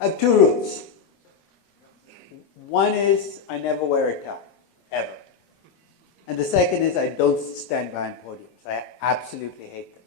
I have two rules. One is I never wear a tie, ever. And the second is I don't stand behind podiums. I absolutely hate them.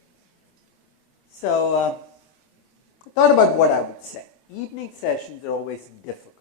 So I thought about what I would say. Evening sessions are always difficult.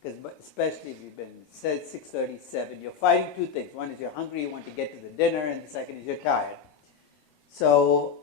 Because especially if you've been 6:30, 7, you're fighting two things. One is you're hungry, you want to get to the dinner, and the second is you're tired. So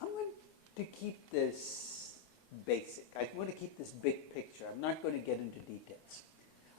I'm going to keep this basic. I want to keep this big picture. I'm not going to get into details.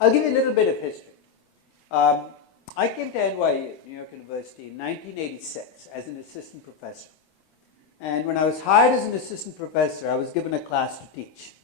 I'll give you a little bit of history. I came to NYU, New York University, in 1986 as an assistant professor. And when I was hired as an assistant professor, I was given a class to teach.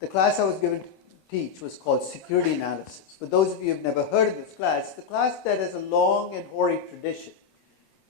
The class I was given to teach was called Security Analysis. For those of you who have never heard of this class, the class that has a long and hoary tradition.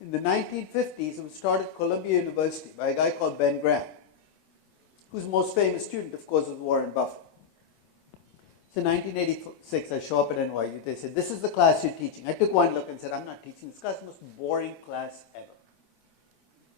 In the 1950s, it was started at Columbia University by a guy called Ben Graham, whose most famous student, of course, was Warren Buffett. So in 1986, I show up at NYU. They said, this is the class you're teaching. I took one look and said, I'm not teaching this class. It's the most boring class ever.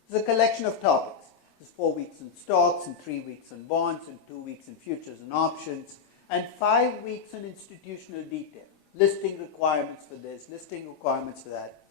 It's a collection of topics. There's 4 weeks in stocks, and 3 weeks in bonds, and 2 weeks in futures and options, and 5 weeks in institutional detail, listing requirements for this, listing requirements for that.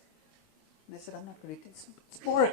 And I said, I'm not going to teach this. It's boring.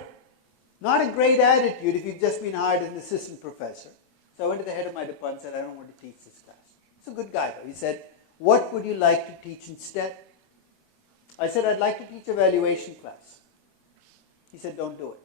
Not a great attitude if you've just been hired as an assistant professor. So I went to the head of my department and said, I don't want to teach this class. He's a good guy, though. He said, what would you like to teach instead? I said, I'd like to teach a valuation class. He said, don't do it.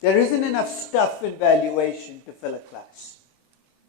There isn't enough stuff in valuation to fill a class.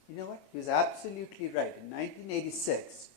You know what? He was absolutely right. In 1986,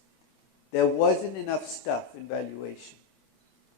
there wasn't enough stuff in valuation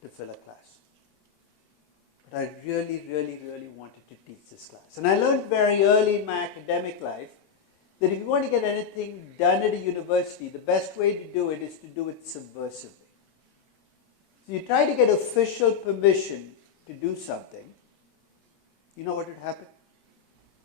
to fill a class. But I really, really, really wanted to teach this class. And I learned very early in my academic life that if you want to get anything done at a university, the best way to do it is to do it subversively. So you try to get official permission to do something, you know what would happen?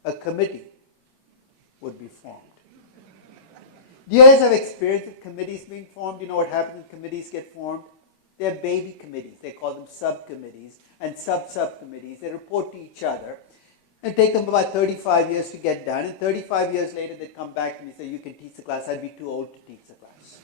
A committee would be formed. Do you guys have experience with committees being formed? You know what happens when committees get formed? They're baby committees. They call them subcommittees and sub-subcommittees. They report to each other. And take them about 35 years to get done. And 35 years later, they'd come back to me and say, you can teach the class. I'd be too old to teach the class.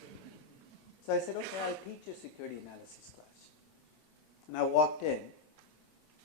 So I said, okay, I'll teach a security analysis class. And I walked in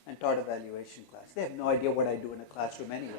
and taught a valuation class. They have no idea what I do in a classroom anyway.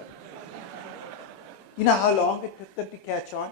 You know how long it took them to catch on?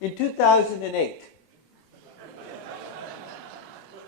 In 2008,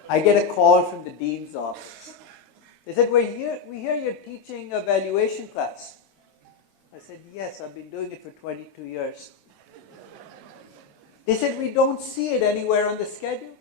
I get a call from the dean's office. They said, we hear you're teaching a valuation class. I said, yes, I've been doing it for 22 years. They said, we don't see it anywhere on the schedule.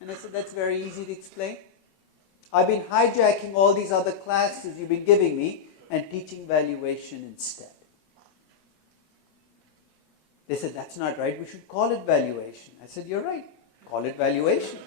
And I said, that's very easy to explain. I've been hijacking all these other classes you've been giving me and teaching valuation instead. They said, that's not right. We should call it valuation. I said, you're right. Call it valuation.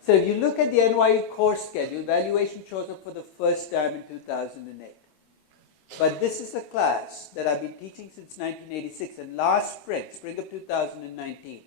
So if you look at the NYU course schedule, valuation shows up for the first time in 2008. But this is a class that I've been teaching since 1986. And last spring of 2019,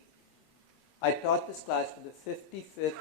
I taught this class for the 55th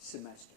semester.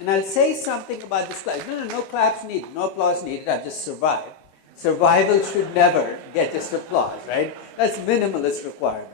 And I'll say something about this class. No claps needed, no applause needed. I've just survived. Survival should never get just applause, right? That's minimalist requirement.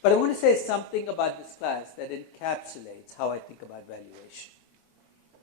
But I want to say something about this class that encapsulates how I think about valuation.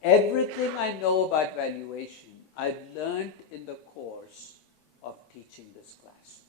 Everything I know about valuation, I've learned in the course of teaching this class.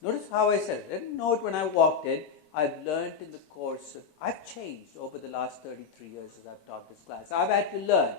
Notice how I said it. I didn't know it when I walked in. I've learned in the course of, I've changed over the last 33 years as I've taught this class. I've had to learn.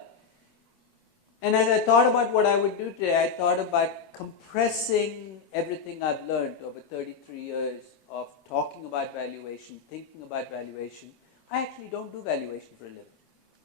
And as I thought about what I would do today, I thought about compressing everything I've learned over 33 years of talking about valuation, thinking about valuation. I actually don't do valuation for a living.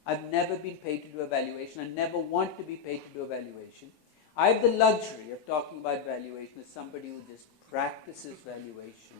I've never been paid to do a valuation. I never want to be paid to do a valuation. I have the luxury of talking about valuation as somebody who just practices valuation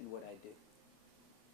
in what I do.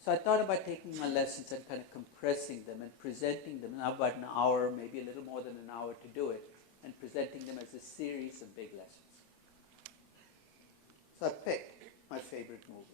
So I thought about taking my lessons and kind of compressing them and presenting them in about an hour, maybe a little more than an hour to do it, and presenting them as a series of big lessons. So I picked my favorite movie.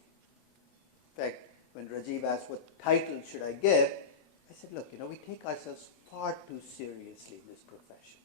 In fact, when Rajiv asked what title should I give, I said, look, we take ourselves far too seriously in this profession.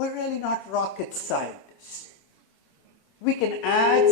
we're really not rocket scientists. We can add,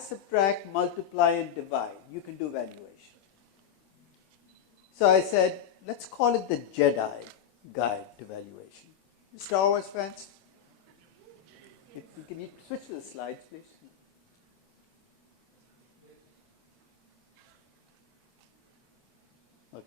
subtract, multiply, and divide. You can do valuation. So I said, let's call it the Jedi Guide to Valuation. Star Wars fans? Can you switch to the slides, please? Okay.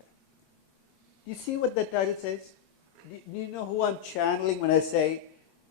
You see what the title says? Do you know who I'm channeling when I say,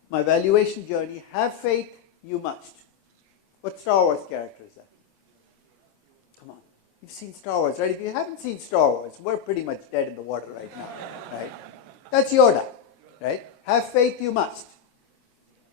my valuation journey, have faith, you must. What Star Wars character is that? Come on. You've seen Star Wars, right? If you haven't seen Star Wars, we're pretty much dead in the water right now, right? That's Yoda, right? Have faith, you must.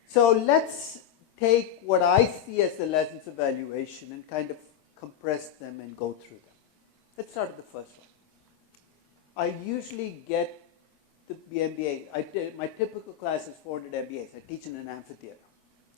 So let's take what I see as the lessons of valuation and kind of compress them and go through them. Let's start with the first one. I usually get the MBA. My typical class is 400 MBAs. I teach in an amphitheater.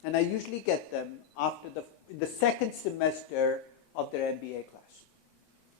And I usually get them after the second semester of their MBA class.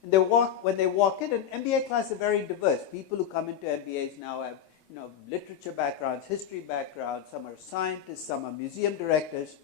And when they walk in, an MBA class is very diverse. People who come into MBAs now have literature backgrounds, history backgrounds, some are scientists, some are museum directors.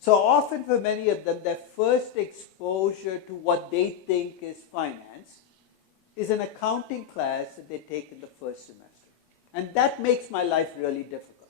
So often for many of them, their first exposure to what they think is finance is an accounting class that they take in the first semester. And that makes my life really difficult.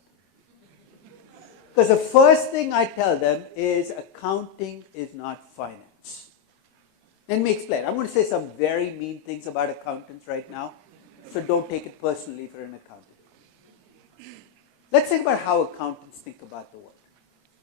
Because the first thing I tell them is accounting is not finance. Let me explain. I'm going to say some very mean things about accountants right now, so don't take it personally if you're an accountant. Let's think about how accountants think about the world.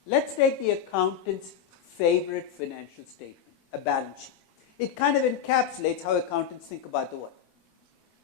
Let's take the accountant's favorite financial statement, a balance sheet. It kind of encapsulates how accountants think about the world.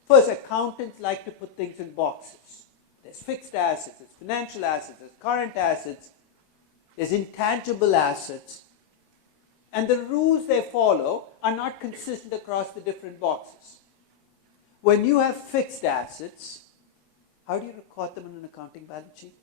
First, accountants like to put things in boxes. There's fixed assets, there's financial assets, there's current assets, there's intangible assets. And the rules they follow are not consistent across the different boxes. When you have fixed assets, how do you record them in an accounting balance sheet?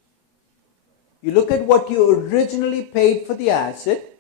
You look at what you originally paid for the asset.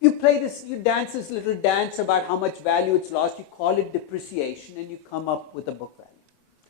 You dance this little dance about how much value it's lost. You call it depreciation, and you come up with a book value.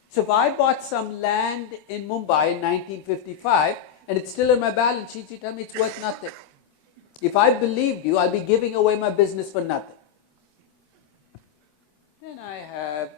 So if I bought some land in Mumbai in 1955, and it's still in my balance sheet, you tell me it's worth nothing. If I believed you, I'll be giving away my business for nothing. Then I have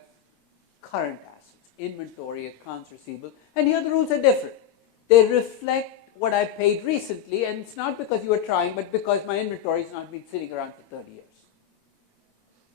current assets, inventory, accounts receivable, and here the rules are different. They reflect what I paid recently, and it's not because you were trying, but because my inventory has not been sitting around for 30 years.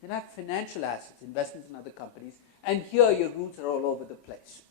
Then I have financial assets, investments in other companies, and here your rules are all over the place.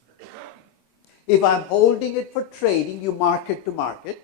If I'm holding it for trading, you mark it to market.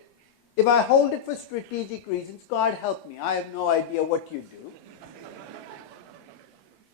If I hold it for strategic reasons, God help me, I have no idea what you do.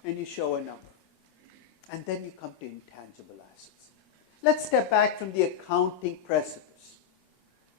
And you show a number. And then you come to intangible assets. Let's step back from the accounting precipice.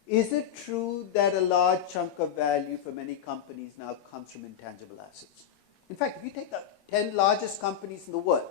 Is it true that a large chunk of value for many companies now comes from intangible assets? In fact, if you take the 10 largest companies in the world,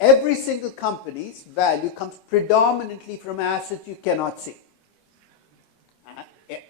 every single company's value comes predominantly from assets you cannot see.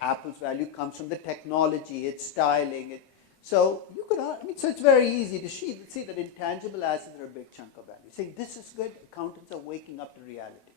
Apple's value comes from the technology, its styling. So it's very easy to see that intangible assets are a big chunk of value. Saying this is good, accountants are waking up to reality.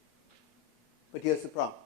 But here's the problem.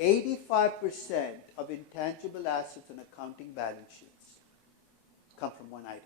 85% of intangible assets in accounting balance sheets come from one item.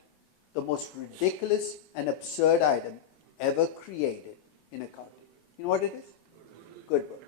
The most ridiculous and absurd item ever created in accounting. You know what it is? Goodwill.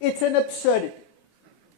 It's an absurdity.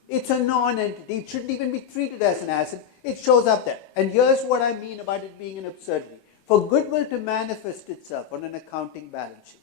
It's a non-entity. It shouldn't even be treated as an asset. It shows up there. And here's what I mean about it being an absurdity. For goodwill to manifest itself on an accounting balance sheet,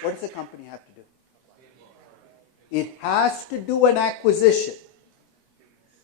what does the company have to do? It has to do an acquisition.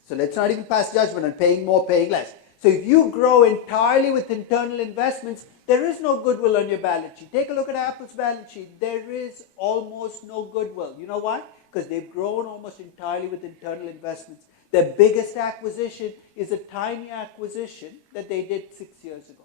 So let's not even pass judgment on paying more, paying less. So if you grow entirely with internal investments, there is no goodwill on your balance sheet. Take a look at Apple's balance sheet. There is almost no goodwill. You know why? Because they've grown almost entirely with internal investments. Their biggest acquisition is a tiny acquisition that they did 6 years ago.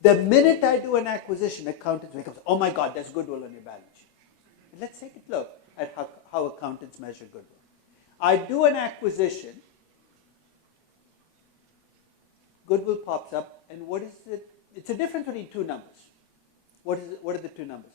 The minute I do an acquisition, accountants wake up, oh my God, there's goodwill on your balance sheet. And let's take a look at how accountants measure goodwill. I do an acquisition, goodwill pops up, and what is it? It's a difference between two numbers. What are the two numbers?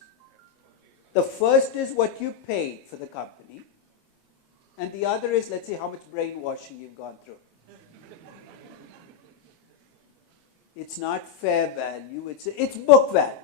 The first is what you paid for the company, and the other is, let's say, how much brainwashing you've gone through. It's not fair value, it's book value.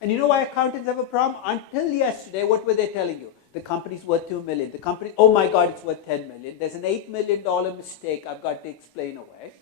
And you know why accountants have a problem? Until yesterday, what were they telling you? The company's worth $2 million. The company, oh my God, it's worth $10 million. There's an $8 million mistake I've got to explain away.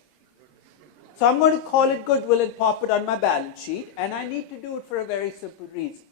So I'm going to call it goodwill and pop it on my balance sheet, and I need to do it for a very simple reason.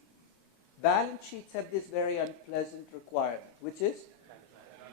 Balance sheets have this very unpleasant requirement, which is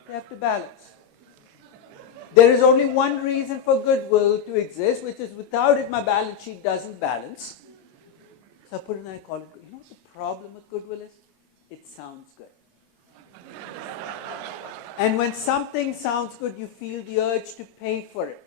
they have to balance. There is only one reason for goodwill to exist, which is without it, my balance sheet doesn't balance. So I put it and I call it good. You know what the problem with goodwill is? It sounds good. And when something sounds good, you feel the urge to pay for it.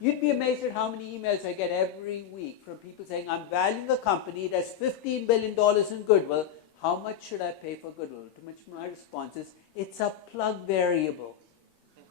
You'd be amazed at how many emails I get every week from people saying, I'm valuing a company that has $15 billion in goodwill. How much should I pay for goodwill? To which my response is, it's a plug variable.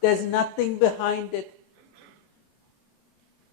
There's nothing behind it.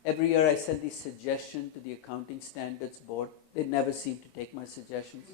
Every year I send these suggestions to the Accounting Standards Board. They never seem to take my suggestions.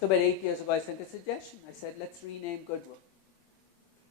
So about 8 years ago, I sent a suggestion. I said, let's rename goodwill.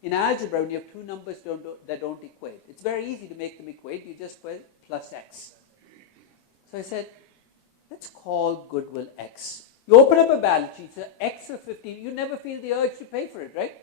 In algebra, when you have two numbers that don't equate, it's very easy to make them equate. You just put plus x. So I said, let's call goodwill x. You open up a balance sheet, so x of 15, you never feel the urge to pay for it, right?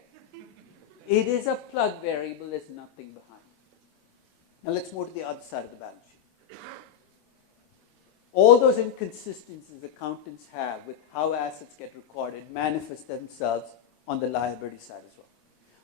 It is a plug variable, there's nothing behind it. Now let's move to the other side of the balance sheet. All those inconsistencies accountants have with how assets get recorded manifest themselves on the liability side as well.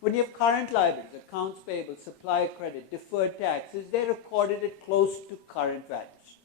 When you have current liabilities, accounts payable, supplier credit, deferred taxes, they're recorded at close to current values.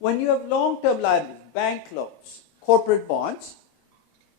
When you have long-term liabilities, bank loans, corporate bonds,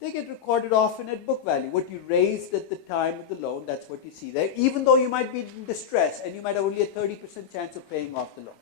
they get recorded often at book value. What you raised at the time of the loan, that's what you see there, even though you might be in distress and you might have only a 30% chance of paying off the loan.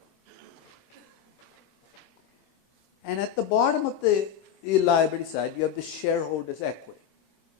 And at the bottom of the liability side, you have the shareholders' equity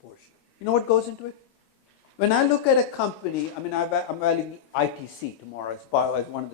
portion. You know what goes into it? When I look at a company, I mean, I'm valuing ITC tomorrow as one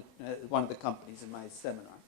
of the companies in my seminar.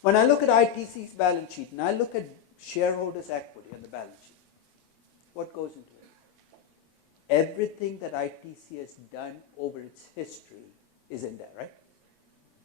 When I look at ITC's balance sheet and I look at shareholders' equity on the balance sheet, what goes into it? Everything that ITC has done over its history is in there, right?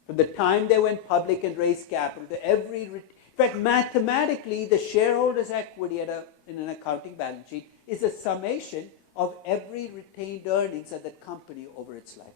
From the time they went public and raised capital to in fact, mathematically, the shareholders' equity in an accounting balance sheet is a summation of every retained earnings of that company over its lifetime.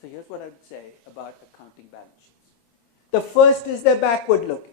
So here's what I would say about accounting balance sheets. The first is they're backward looking.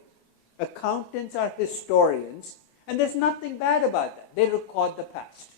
Accountants are historians, and there's nothing bad about that. They record the past.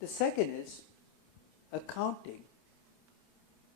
The second is accounting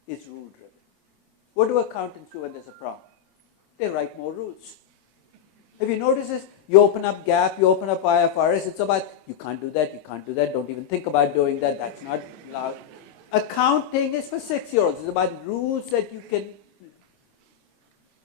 is rule-driven. What do accountants do when there's a problem? They write more rules. Have you noticed this? You open up GAAP, you open up IFRS, it's about, you can't do that, don't even think about doing that, that's not allowed. Accounting is for 6-year-olds. It's about rules that you can.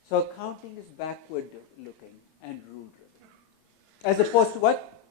So accounting is backward looking and rule-driven. As opposed to what?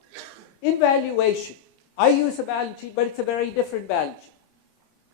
In valuation. I use a balance sheet, but it's a very different balance sheet.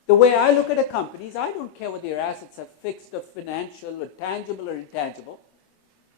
The way I look at a company is I don't care whether your assets are fixed or financial or tangible or intangible.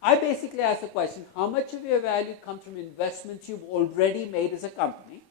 I basically ask the question, how much of your value comes from investments you've already made as a company?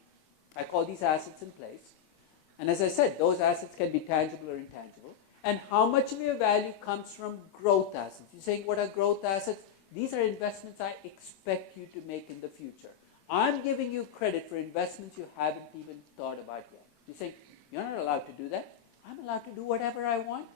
I call these assets in place. And as I said, those assets can be tangible or intangible. And how much of your value comes from growth assets? You're saying, what are growth assets? These are investments I expect you to make in the future. I'm giving you credit for investments you haven't even thought about yet. You're saying, you're not allowed to do that. I'm allowed to do whatever I want.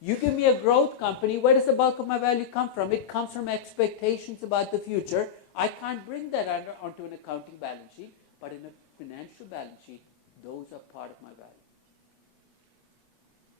You give me a growth company, where does the bulk of my value come from? It comes from expectations about the future. I can't bring that onto an accounting balance sheet, but in a financial balance sheet, those are part of my value.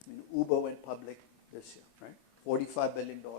I mean, Uber went public this year, right? $45 billion value.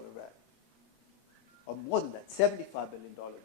Or more than that, $75 billion value.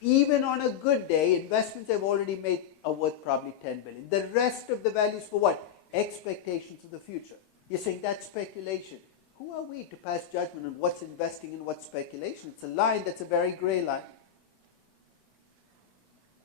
Even on a good day, investments they've already made are worth probably $10 billion. The rest of the value is for what? Expectations of the future. You're saying that's speculation. Who are we to pass judgment on what's investing and what's speculation? It's a line that's a very gray line.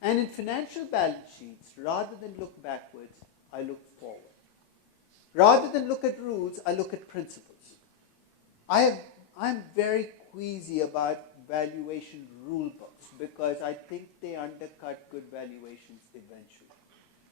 And in financial balance sheets, rather than look backwards, I look forward. Rather than look at rules, I look at principles. I'm very queasy about valuation rule books because I think they undercut good valuations eventually.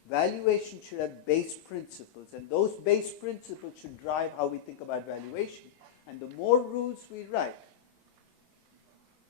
Valuation should have base principles, and those base principles should drive how we think about valuation. And the more rules we write,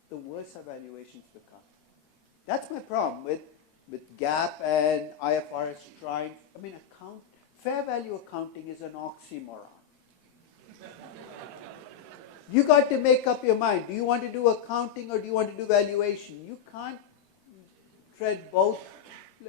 the worse our valuations become. That's my problem with GAAP and IFRS trying. I mean, fair value accounting is an oxymoron. You got to make up your mind. Do you want to do accounting or do you want to do valuation? You can't tread both.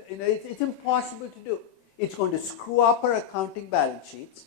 It's impossible to do. It's going to screw up our accounting balance sheets,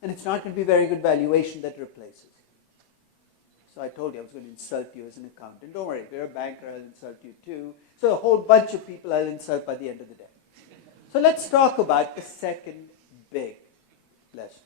and it's not going to be very good valuation that replaces. So I told you I was going to insult you as an accountant. Don't worry, if you're a banker, I'll insult you too. So a whole bunch of people I'll insult by the end of the day. So let's talk about the second big lesson.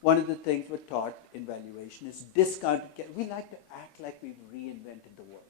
One of the things we're taught in valuation is discounted cash. We like to act like we've reinvented the world.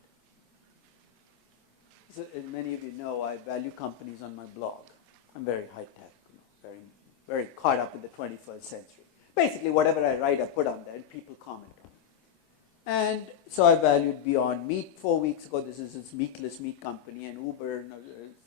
So, as many of you know, I value companies on my blog. I'm very high-tech, very, very caught up in the 21st century. Basically, whatever I write, I put on there, and people comment on it. And so I valued Beyond Meat 4 weeks ago. This is this meatless meat company, and Uber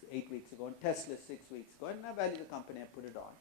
8 weeks ago, and Tesla 6 weeks ago. And I value the company, I put it on.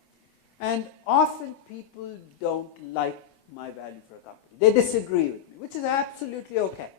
And often people don't like my value for a company. They disagree with me, which is absolutely okay.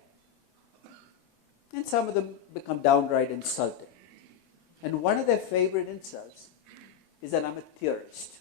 And some of them become downright insulting. And one of their favorite insults is that I'm a theorist.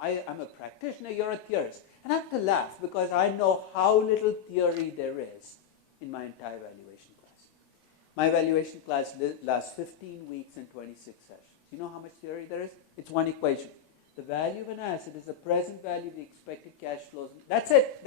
I'm a practitioner, you're a theorist. And I have to laugh because I know how little theory there is in my entire valuation class. My valuation class lasts 15 weeks and 26 sessions. You know how much theory there is? It's one equation. The value of an asset is the present value of the expected cash flows. That's it.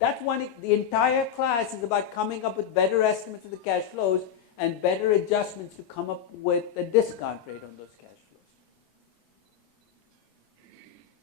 The entire class is about coming up with better estimates of the cash flows and better adjustments to come up with a discount rate on those cash flows.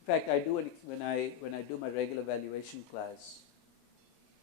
In fact, I do when I do my regular valuation class,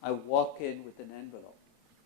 I walk in with an envelope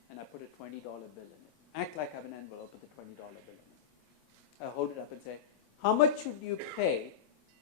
and I put a $20 bill in it. Act like I have an envelope with a $20 bill in it. I hold it up and say, how much should you pay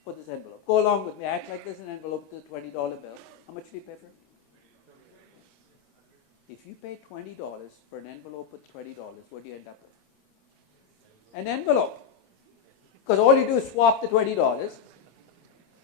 for this envelope? Go along with me. Act like there's an envelope with a $20 bill. How much do you pay for it? If you pay $20 for an envelope with $20, what do you end up with? An envelope. Because all you do is swap the $20.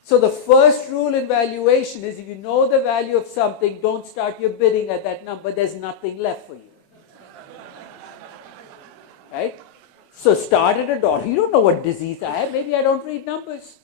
So the first rule in valuation is if you know the value of something, don't start your bidding at that number. There's nothing left for you. Right? So start at $1. You don't know what disease I have. Maybe I don't read numbers.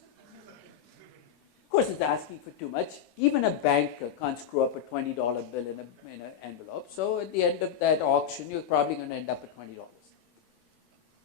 Of course, it's asking for too much. Even a banker can't screw up a $20 bill in an envelope. So at the end of that auction, you're probably going to end up at $20.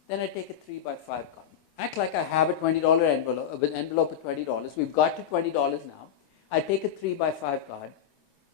Then I take a 3x5 card. Act like I have a $20 envelope with $20. We've got to $20 now. I take a 3x5 card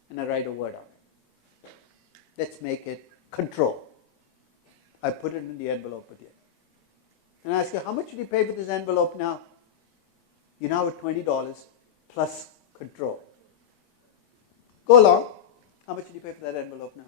and I write a word on it. Let's make it control. I put it in the envelope with you. And I ask you, how much did you pay for this envelope now? You now have $20 plus control. Go along. How much did you pay for that envelope now?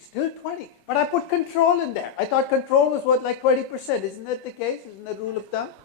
Still 20. But I put control in there. I thought control was worth like 20%. Isn't that the case? Isn't that rule of thumb? Not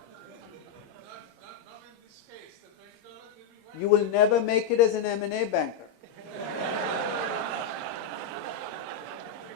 in this case. The $20 will be You will never make it as an M&A banker.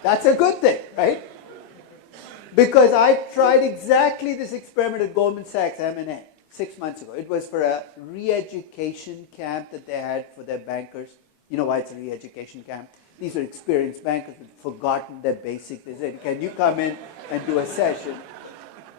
That's a good thing, right? Because I tried exactly this experiment at Goldman Sachs M&A 6 months ago. It was for a re-education camp that they had for their bankers. You know why it's a re-education camp? These are experienced bankers who've forgotten their basic. They said, can you come in and do a session?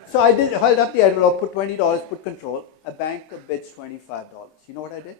So I held up the envelope, put $20, put control. A banker bids $25. You know what I did?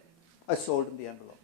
I sold him the envelope.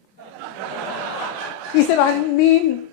He said, I didn't mean...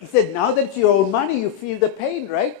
He said, now that it's your own money, you feel the pain, right?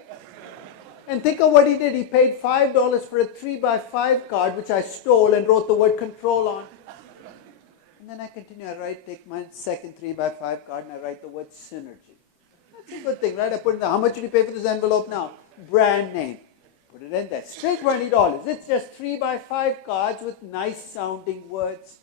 And think of what he did. He paid $5 for a 3x5 card, which I stole and wrote the word control on. And then I continue. Take my second 3x5 card and I write the word synergy. That's a good thing, right? I put in there, how much did you pay for this envelope now? Brand name. Put it in there. Still $20. It's just 3x5 cards with nice sounding words.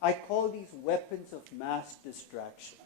I call these weapons of mass distraction.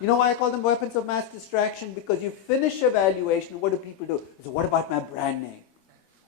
You know why I call them weapons of mass distraction? Because you finish a valuation, what do people do? They say, what about my brand name?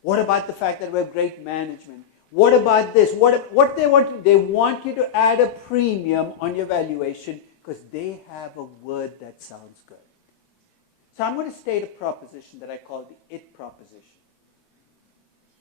What about the fact that we have great management? What about this? What they want? They want you to add a premium on your valuation because they have a word that sounds good. So I'm going to state a proposition that I call the it proposition.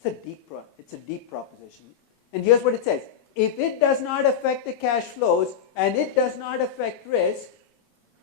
It's a deep proposition. And here's what it says. If it does not affect the cash flows and it does not affect risk,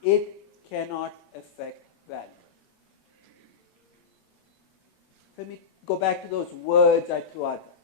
it cannot affect value. Let me go back to those words I threw out there.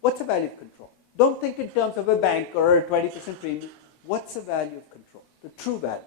What's the value of control? Don't think in terms of a banker or a 20% premium. What's the value of control? The true value.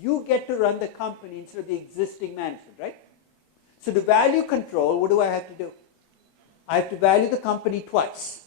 You get to run the company instead of the existing management, right? So to value control, what do I have to do? I have to value the company twice.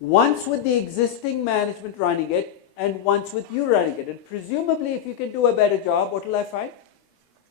Once with the existing management running it, and once with you running it. And presumably, if you can do a better job, what will I find?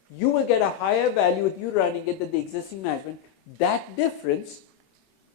You will get a higher value with you running it than the existing management. That difference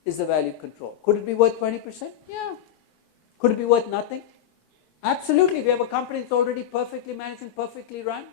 is the value of control. Could it be worth 20%? Yeah. Could it be worth nothing? Absolutely. If you have a company that's already perfectly managed and perfectly run.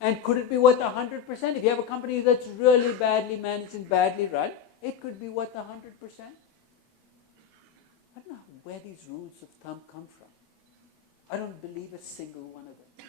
And could it be worth 100%? If you have a company that's really badly managed and badly run, it could be worth 100%. I don't know where these rules of thumb come from. I don't believe a single one of them.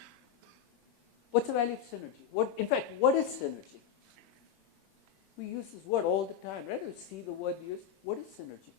What's the value of synergy? In fact, what is synergy? We use this word all the time, right? We see the word used. What is synergy?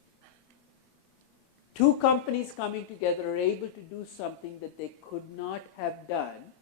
Two companies coming together are able to do something that they could not have done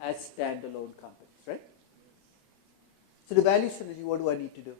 as standalone companies, right? So to value synergy, what do I need to do?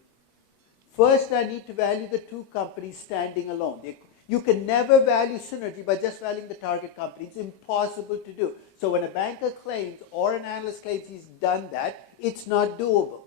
First, I need to value the two companies standing alone. You can never value synergy by just valuing the target company. It's impossible to do. So when a banker claims or an analyst claims he's done that, it's not doable.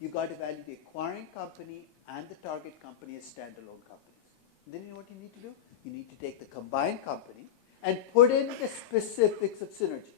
You've got to value the acquiring company and the target company as standalone companies. And then you know what you need to do? You need to take the combined company and put in the specifics of synergy.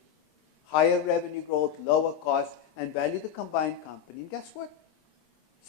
Higher revenue growth, lower cost, and value the combined company. And guess what?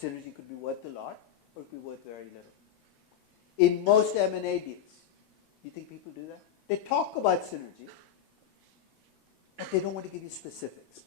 Synergy could be worth a lot or it could be worth very little. In most M&A deals, you think people do that? They talk about synergy, but they don't want to give you specifics.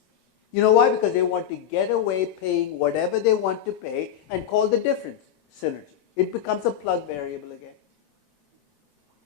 You know why? Because they want to get away paying whatever they want to pay and call the difference synergy. It becomes a plug variable again.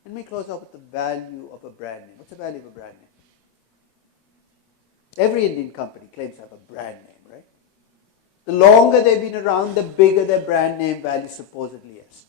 Let me close off with the value of a brand name. What's the value of a brand name? Every Indian company claims to have a brand name, right? The longer they've been around, the bigger their brand name value supposedly is.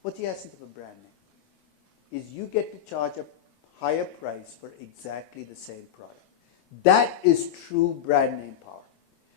What's the essence of a brand name? Is you get to charge a higher price for exactly the same product. That is true brand name power.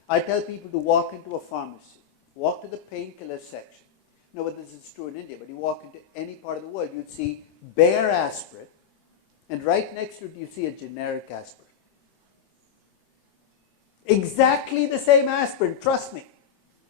I tell people to walk into a pharmacy, walk to the painkiller section. You know whether this is true in India, but you walk into any part of the world, you'd see Bayer aspirin, and right next to it you see a generic aspirin. Exactly the same aspirin, trust me.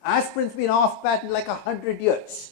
Aspirin's been off patent like 100 years.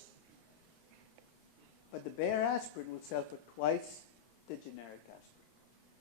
But the Bayer aspirin will sell for twice the generic aspirin.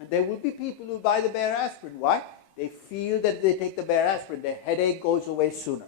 And there will be people who buy the Bayer aspirin. Why? They feel that if they take the Bayer aspirin, their headache goes away sooner.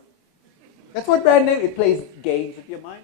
That's what brand name, it plays games with your mind.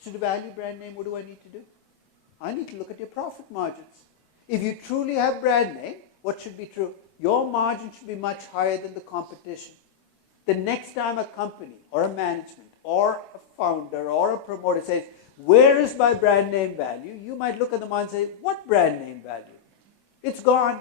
So to value brand name, what do I need to do? I need to look at your profit margins. If you truly have brand name, what should be true? Your margin should be much higher than the competition. The next time a company or a management or a founder or a promoter says, where is my brand name value? You might look at them and say, what brand name value? It's gone.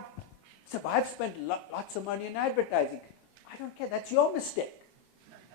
So I've spent lots of money in advertising. I don't care. That's your mistake.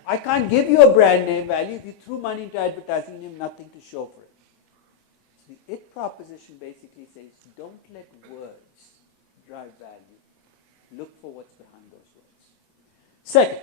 I can't give you a brand name value if you threw money into advertising and you have nothing to show for it. So the IT proposition basically says, don't let words drive value. Look for what's behind those words. Second,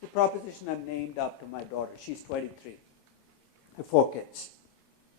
the proposition I've named after my daughter. She's 23. I have 4 kids.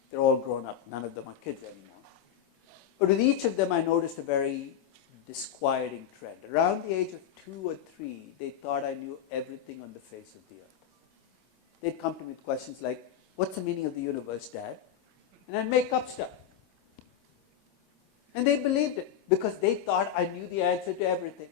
They're all grown up. None of them are kids anymore. But with each of them, I noticed a very disquieting trend. Around the age of 2 or 3, they thought I knew everything on the face of the earth. They'd come to me with questions like, what's the meaning of the universe, Dad? And I'd make up stuff. And they believed it because they thought I knew the answer to everything.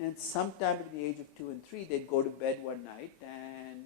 And sometime at the age of 2 and 3, they'd go to bed one night and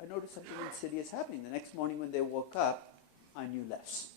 I noticed something insidious happening. The next morning when they woke up, I knew less.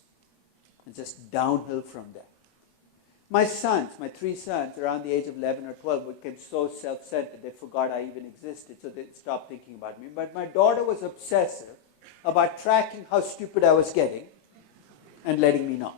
And just downhill from there. My sons, my 3 sons, around the age of 11 or 12, became so self-centered they forgot I even existed, so they stopped thinking about me. But my daughter was obsessive about tracking how stupid I was getting and letting me know.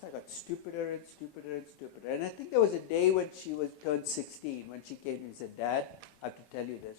So I got stupider and stupider and stupider. And I think there was a day when she turned 16, when she came to me and said, Dad, I have to tell you this,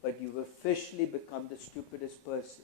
but you've officially become the stupidest person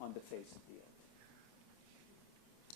on the face of the earth.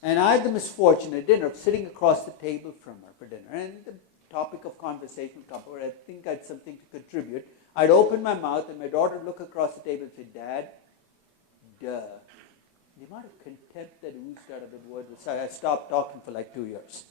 And I had the misfortune at dinner of sitting across the table from her for dinner. And the topic of conversation would come forward. I think I had something to contribute. I'd open my mouth and my daughter would look across the table and say, Dad, duh. The amount of contempt that oozed out of the word was, I stopped talking for like 2 years.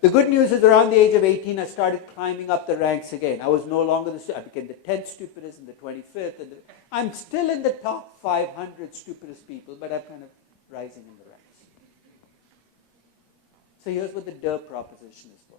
The good news is around the age of 18, I started climbing up the ranks again. I was no longer I became the 10th stupidest and the 25th. And I'm still in the top 500 stupidest people, but I'm kind of rising in the ranks. So here's what the duh proposition is for.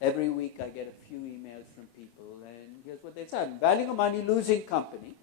Every week I get a few emails from people, and here's what they say. I'm valuing a money-losing company.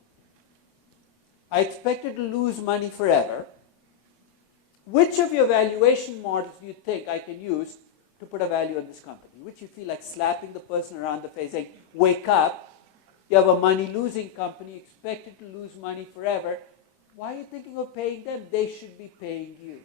I expected to lose money forever. Which of your valuation models do you think I can use to put a value on this company? Which you feel like slapping the person around the face saying, wake up, you have a money-losing company, expected to lose money forever. Why are you thinking of paying them? They should be paying you.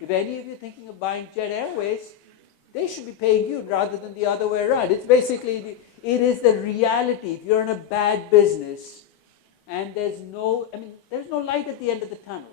If any of you are thinking of buying Jet Airways, they should be paying you rather than the other way around. It's basically, it is the reality. If you're in a bad business and there's no light at the end of the tunnel,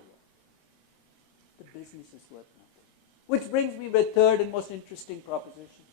the business is worth nothing. Which brings me to the third and most interesting proposition.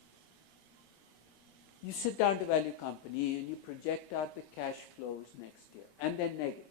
You sit down to value a company and you project out the cash flows next year, and they're negative.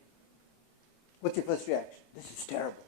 What's your first reaction? This is terrible.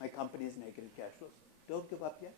My company has negative cash flows. Don't give up yet.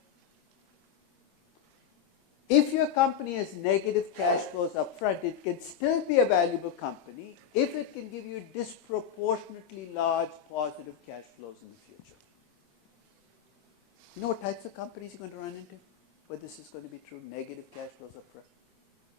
If your company has negative cash flows up front, it can still be a valuable company if it can give you disproportionately large positive cash flows in the future. You know what types of companies you're going to run into where this is going to be true? Negative cash flows up front.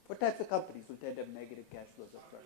What types of companies will tend to have negative cash flows up front?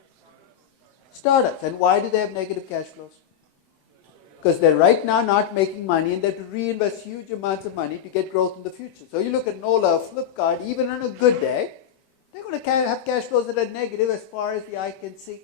Startups. And why do they have negative cash flows? Because they're right now not making money and they have to reinvest huge amounts of money to get growth in the future. So you look at Nola or Flipkart, even on a good day, they're going to have cash flows that are negative as far as the eye can see.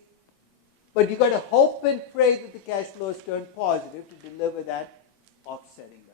But you've got to hope and pray that the cash flows turn positive to deliver that offsetting value.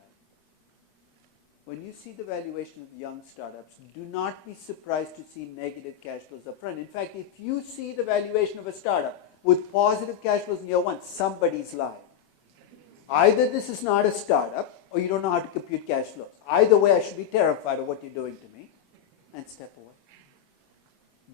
When you see the valuation of young startups, do not be surprised to see negative cash flows up front. In fact, if you see the valuation of a startup with positive cash flows in year one, somebody's lying. Either this is not a startup, or you don't know how to compute cash flows. Either way, I should be terrified of what you're doing to me and step away.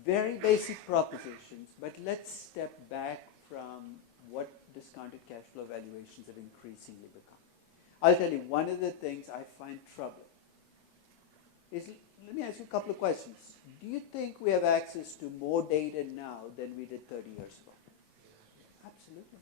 Very basic propositions, but let's step back from what discounted cash flow valuations have increasingly become. I'll tell you, one of the things I find troubling is, let me ask you a couple of questions. Do you think we have access to more data now than we did 30 years ago? Absolutely.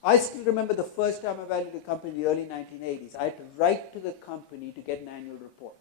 I still remember the first time I valued a company in the early 1980s. I had to write to the company to get an annual report.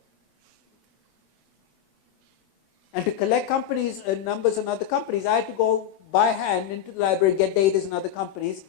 And to collect companies' numbers on other companies, I had to go by hand into the library, get data on other companies,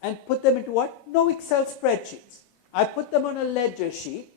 and put them into what? No Excel spreadsheets. I put them on a ledger sheet.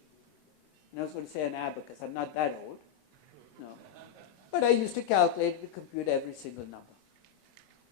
And I was going to say an abacus. I'm not that old. No. But I used to calculate and compute every single number.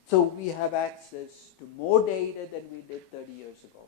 So we have access to more data than we did 30 years ago.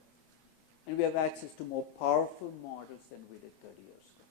And we have access to more powerful models than we did 30 years ago.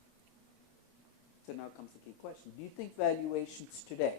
So now comes the key question. Do you think valuations today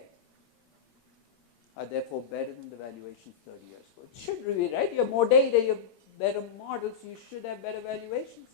are therefore better than the valuations 30 years ago? It should be, right? You have more data, you have better models, you should have better valuations.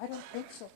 I don't think so.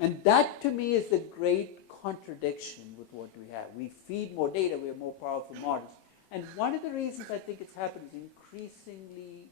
And that to me is the great contradiction with what we have. We feed more data, we have more powerful models. And one of the reasons I think it's happened is increasingly,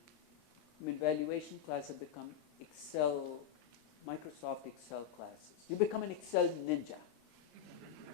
valuation classes have become Microsoft Excel classes. You become an Excel ninja,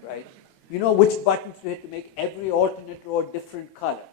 right? You know which buttons to hit to make every alternate row a different color.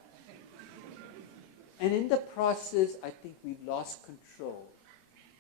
And in the process, I think we've lost control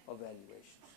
of valuations.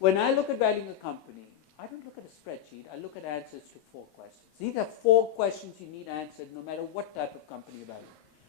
When I look at valuing a company, I don't look at a spreadsheet. I look at answers to 4 questions. These are 4 questions you need answered no matter what type of company you value.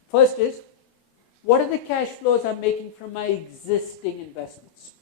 First is, what are the cash flows I'm making from my existing investments?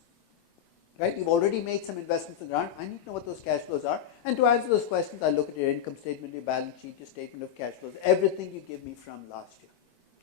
Right? You've already made some investments in the ground. I need to know what those cash flows are. And to answer those questions, I look at your income statement, your balance sheet, your statement of cash flows, everything you give me from last year.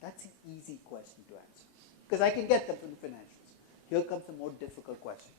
That's an easy question to answer because I can get them from the financials. Here comes a more difficult question.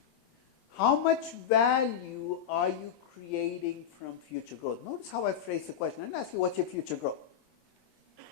How much value are you creating from future growth? Notice how I phrase the question. I didn't ask you what's your future growth.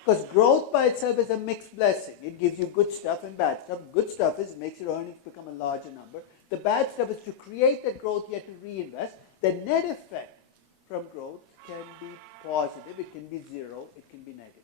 Because growth by itself is a mixed blessing. It gives you good stuff and bad stuff. Good stuff is it makes your earnings become a larger number. The bad stuff is to create that growth, you have to reinvest. The net effect from growth can be positive, it can be zero, it can be negative.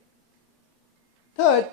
Third,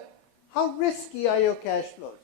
how risky are your cash flows?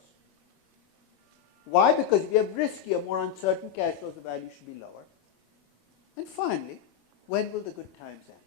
Why? Because if you have riskier, more uncertain cash flows, the value should be lower. And finally, when will the good times end?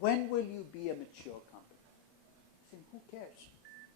When will you be a mature company? Saying, who cares?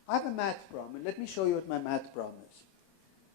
I have a math problem, and let me show you what my math problem is.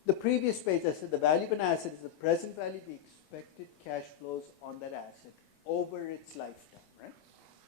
The previous page, I said the value of an asset is the present value of the expected cash flows on that asset over its lifetime, right?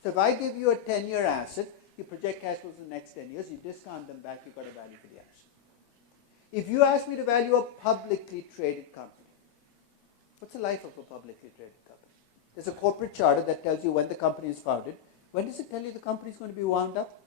So if I give you a 10-year asset, you project cash flows in the next 10 years, you discount them back, you've got a value for the asset. If you ask me to value a publicly traded company, what's the life of a publicly traded company? There's a corporate charter that tells you when the company is founded. When does it tell you the company is going to be wound up?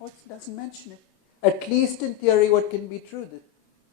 Oh, it doesn't mention it. At least in theory, what can be true, the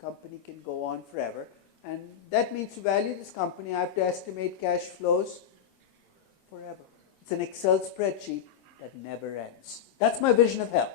company can go on forever. And that means to value this company, I have to estimate cash flows forever. It's an Excel spreadsheet that never ends. That's my vision of hell.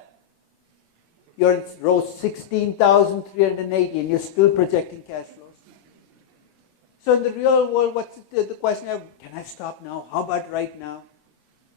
You're in row 16,380 and you're still projecting cash flows. So in the real world, what's the question? Can I stop now? How about right now?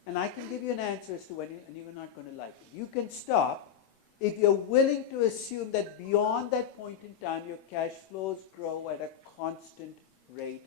And I can give you an answer as to when and you're not going to like it. You can stop if you're willing to assume that beyond that point in time, your cash flows grow at a constant rate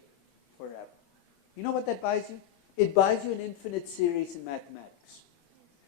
forever. You know what that buys you? It buys you an infinite series in mathematics.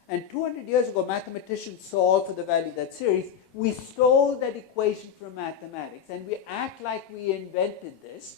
And 200 years ago, mathematicians solved for the value of that series. We stole that equation from mathematics, and we act like we invented this.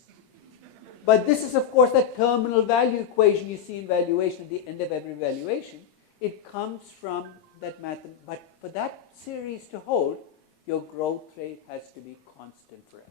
But this is, of course, that terminal value equation you see in valuation at the end of every valuation. It comes from that math. But for that series to hold, your growth rate has to be constant forever.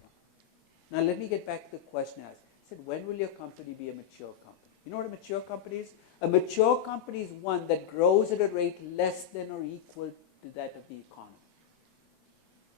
Now, let me get back to the question I asked. I said, when will your company be a mature company? You know what a mature company is? A mature company is one that grows at a rate less than or equal to that of the economy.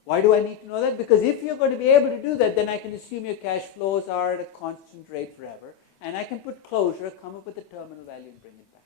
Why do I need to know that? Because if you're going to be able to do that, then I can assume your cash flows are at a constant rate forever. And I can put closure, come up with a terminal value, and bring it back.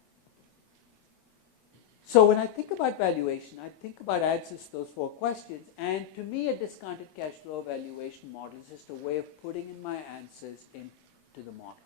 So when I think about valuation, I think about answers to those four questions. And to me, a discounted cash flow valuation model is just a way of putting in my answers into the model.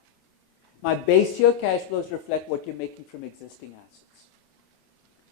My base year cash flows reflect what you're making from existing assets.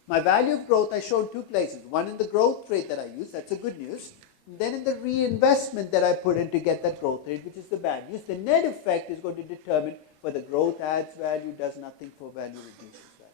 My value of growth I showed two places. One in the growth rate that I use, that's the good news. And then in the reinvestment that I put in to get that growth rate, which is the bad news. The net effect is going to determine whether growth adds value, does nothing for value, reduces value.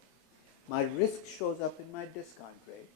My risk shows up in my discount rate.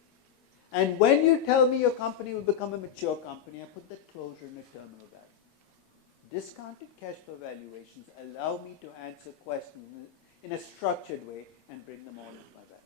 And when you tell me your company will become a mature company, I put that closure in a terminal value. Discounted cash flow valuations allow me to answer questions in a structured way and bring them all into my value.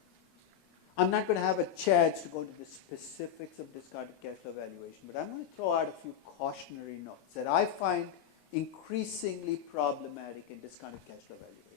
I'm not going to have a chance to go into the specifics of discounted cash flow valuation, but I'm going to throw out a few cautionary notes that I find increasingly problematic in discounted cash flow valuations.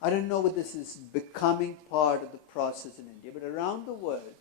I don't know whether this is becoming part of the process in India, but around the world,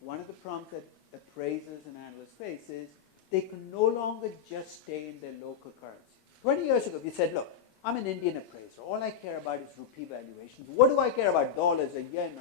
one of the problems that appraisers and analysts face is they can no longer just stay in their local currency. 20 years ago, if you said, look, I'm an Indian appraiser. All I care about is rupee valuations. What do I care about dollars or yen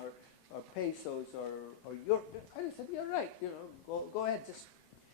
or pesos or euro? I just said, you're right. Go ahead.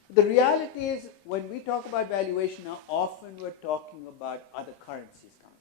The reality is, when we talk about valuation now, often we're talking about other currencies coming.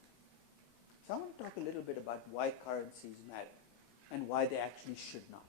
So I want to talk a little bit about why currencies matter and why they actually should not.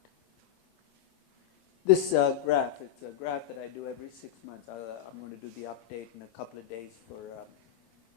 This graph, it's a graph that I do every 6 months. I'm going to do the update in a couple of days for...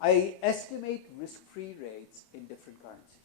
I estimate risk-free rates in different currencies.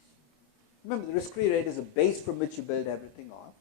Remember, the risk-free rate is a base from which you build everything off.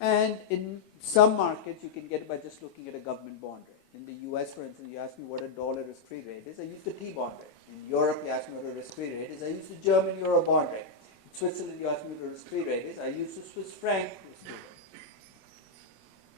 And in some markets, you can get it by just looking at a government bond rate. In the US, for instance, you ask me what a dollar risk-free rate is, I use the T-bond rate. In Europe, you ask me what a risk-free rate is, I use the German euro bond rate. In Switzerland, you ask me what a risk-free rate is, I use the Swiss franc risk-free rate.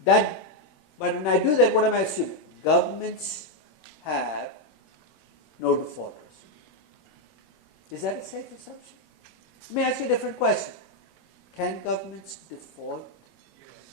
But when I do that, what am I assuming? Governments have no default risk. Is that a safe assumption? Let me ask you a different question. Can governments default?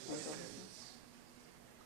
Yes.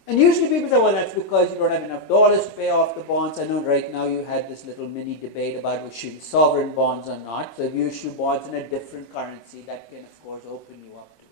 And usually people say, well, that's because you don't have enough dollars to pay off the bonds. I know right now you had this little mini debate about issuing sovereign bonds or not. So if you issue bonds in a different currency, that can, of course, open you up to it.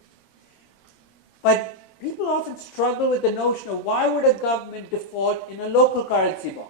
But people often struggle with the notion of why would a government default in a local currency bond?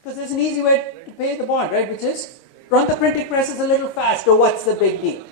Because there's an easy way to pay the bond, right? Which is run the printing presses a little faster. What's the big deal?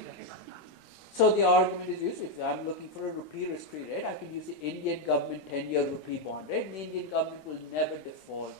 So the argument is usually if I'm looking for a rupee risk-free rate, I can use the Indian government 10-year rupee bond rate, and the Indian government will never default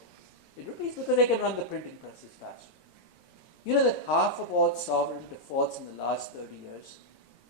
in rupees because they can run the printing presses faster. You know that half of all sovereign defaults in the last 30 years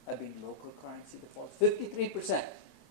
have been local currency defaults. 53%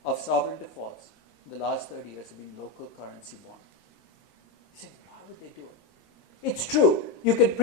of sovereign defaults in the last 30 years have been local currency bonds. You say, why would they do it? It's true. You can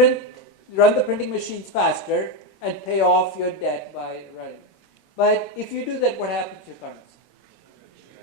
run the printing machines faster and pay off your debt by running. But if you do that, what happens to your currency?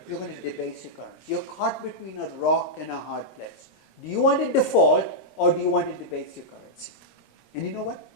You're going to debase your currency. You're caught between a rock and a hard place. Do you want to default or do you want to debase your currency? And you know what?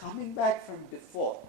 Coming back from default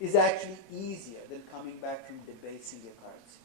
is actually easier than coming back from debasing your currency.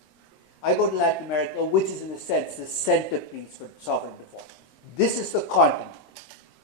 I go to Latin America, which is in a sense the centerpiece for sovereign default. This is the continent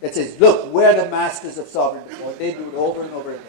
that says, look, we're the masters of sovereign default. They do it over and over again.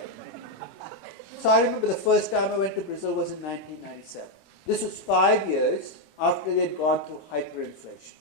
So I remember the first time I went to Brazil was in 1997. This was 5 years after they'd gone through hyperinflation.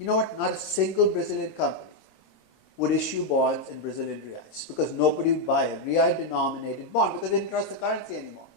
You know what? Not a single Brazilian company would issue bonds in Brazilian reais because nobody would buy a real-denominated bond because they didn't trust the currency anymore.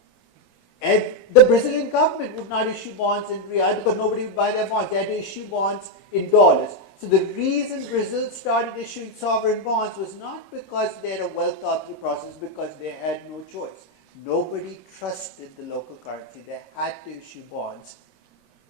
And the Brazilian government would not issue bonds in real because nobody would buy their bonds. They had to issue bonds in dollars. So the reason Brazil started issuing sovereign bonds was not because they had a well-thought-through process, because they had no choice. Nobody trusted the local currency. They had to issue bonds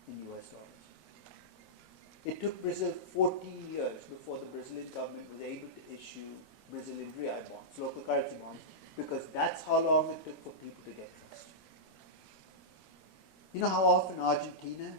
in US dollars. It took Brazil 14 years before the Brazilian government was able to issue Brazilian real bonds, local currency bonds, because that's how long it took for people to get trust. You know how often Argentina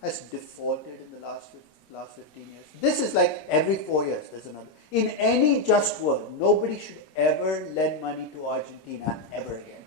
has defaulted in the last 15 years? This is like every 4 years there's another. In any just world, nobody should ever lend money to Argentina ever again.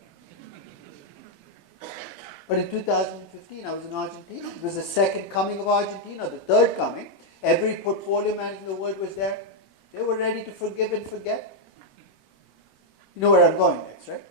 But in 2015, I was in Argentina. It was the second coming of Argentina, the third coming. Every portfolio manager in the world was there. They were ready to forgive and forget. You know where I'm going next, right?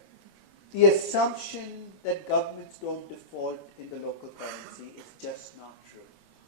The assumption that governments don't default in the local currency is just not true.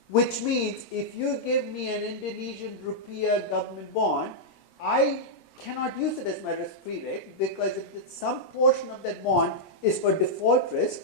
Which means if you give me an Indonesian rupiah government bond, I cannot use it as my risk-free rate because if some portion of that bond is for default risk,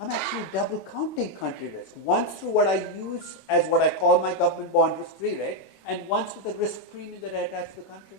I'm actually double counting country risk. Once through what I use as what I call my government bond risk-free rate, and once with the risk premium that I attach to the country.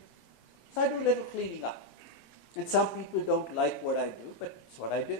So I do a little cleaning up. And some people don't like what I do, but it's what I do.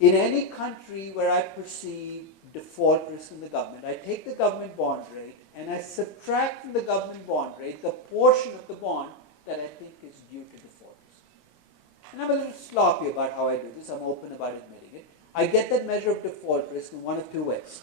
In any country where I perceive default risk in the government, I take the government bond rate and I subtract from the government bond rate the portion of the bond that I think is due to default risk. And I'm a little sloppy about how I do this. I'm open about admitting it. I get that measure of default risk in one of two ways.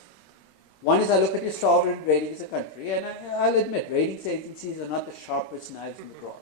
One is I look at your sovereign rating as a country, and I'll admit, ratings agencies are not the sharpest knives in the drawer.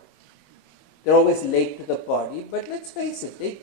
They're always late to the party, but let's face it, they,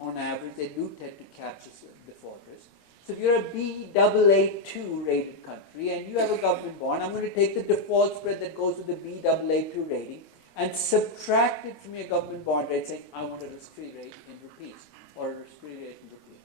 on average, they do tend to capture default risk. So if you're a Baa2 rated country and you have a government bond, I'm going to take the default spread that goes with the Baa2 rating and subtract it from your government bond rate, saying I want a risk-free rate in rupees or a risk-free rate in rupees.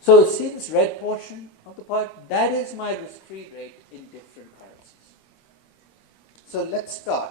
So see this red portion of the part? That is my risk-free rate in different currencies. So let's start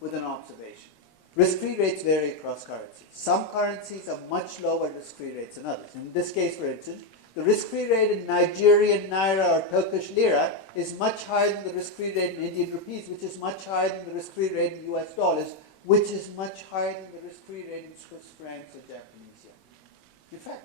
with an observation. Risk-free rates vary across currencies. Some currencies have much lower risk-free rates than others. In this case, for instance, the risk-free rate in Nigerian naira or Turkish lira is much higher than the risk-free rate in Indian rupees, which is much higher than the risk-free rate in US dollars, which is much higher than the risk-free rate in Swiss francs or Japanese yen. In fact,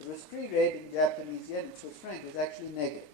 the risk-free rate in Japanese yen and Swiss franc is actually negative.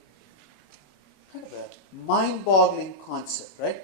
Kind of a mind-boggling concept, right?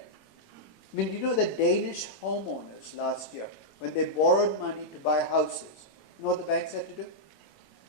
I mean, you know that Danish homeowners last year, when they borrowed money to buy houses, you know what the banks had to do?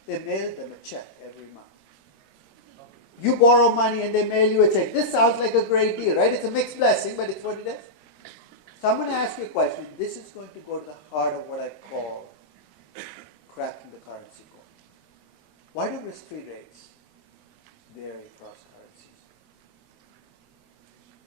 They mailed them a check every month. You borrow money and they mail you a check. This sounds like a great deal, right? It's a mixed blessing, but it's what it is. So I'm going to ask you a question. This is going to go to the heart of what I call cracking the currency code. Why do risk-free rates vary across currencies?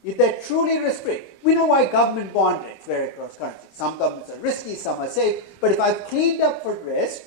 If they're truly risk-free, we know why government bond rates vary across currencies. Some governments are risky, some are safe. But if I've cleaned up for risk,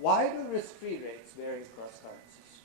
why do risk-free rates vary across currencies?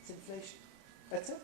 It's inflation. That's it.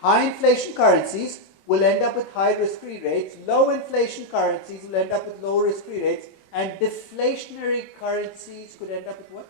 High inflation currencies will end up with high risk-free rates. Low inflation currencies will end up with low risk-free rates. And deflationary currencies could end up with what?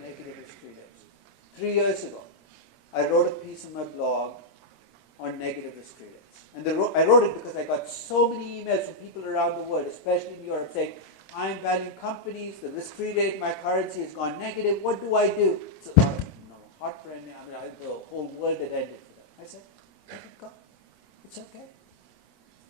Negative risk-free rates. 3 years ago, I wrote a piece on my blog on negative risk-free rates. And I wrote it because I got so many emails from people around the world, especially in Europe, saying, I'm valuing companies, the risk-free rate, my currency has gone negative, what do I do? It's a lot of heartburn. The whole world had ended for them. I said, let it go. It's okay.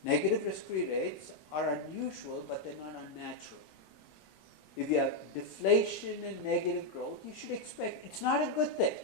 Negative risk-free rates are unusual, but they're not unnatural. If you have deflation and negative growth, you should expect, it's not a good thing,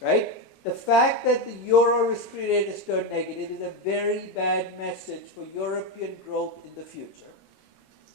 right? The fact that the euro risk-free rate has turned negative is a very bad message for European growth in the future.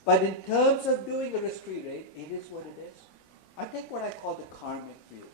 But in terms of doing a risk-free rate, it is what it is. I take what I call the karmic view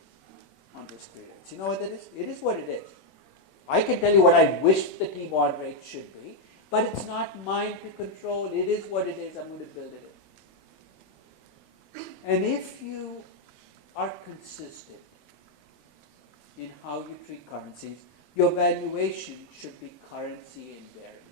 on risk-free rates. You know what that is? It is what it is. I can tell you what I wish the T-bond rate should be, but it's not mine to control. It is what it is. I'm going to build it in. And if you are consistent in how you treat currencies, your valuation should be currency invariant.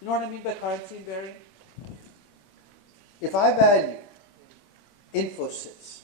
You know what I mean by currency invariant? If I value Infosys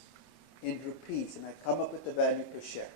in rupees and I come up with the value per share,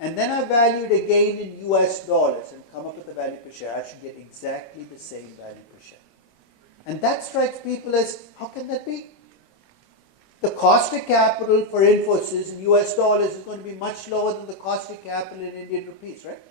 and then I value it again in US dollars and come up with the value per share, I should get exactly the same value per share. And that strikes people as, how can that be? The cost of capital for Infosys in US dollars is going to be much lower than the cost of capital in Indian rupees, right?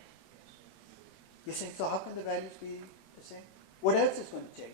You're saying, so how can the values be the same? What else is going to change?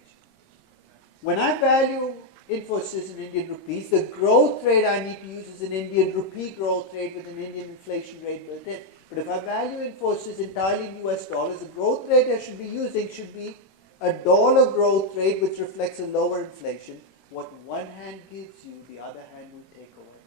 When I value Infosys in Indian rupees, the growth rate I need to use is an Indian rupee growth rate with an Indian inflation rate built in. But if I value Infosys entirely in US dollars, the growth rate I should be using should be a dollar growth rate which reflects a lower inflation. What one hand gives you, the other hand will take away.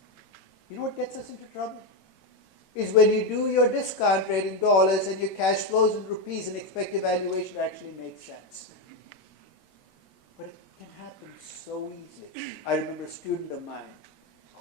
You know what gets us into trouble? Is when you do your discount rate in dollars and your cash flows in rupees and expect your valuation to actually make sense. But it can happen so easily. I remember a student of mine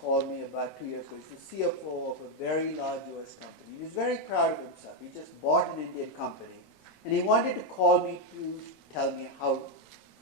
called me about 2 years ago. He's the CFO of a very large US company. He was very proud of himself. He just bought an Indian company. And he wanted to call me to tell me how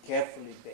careful he'd been.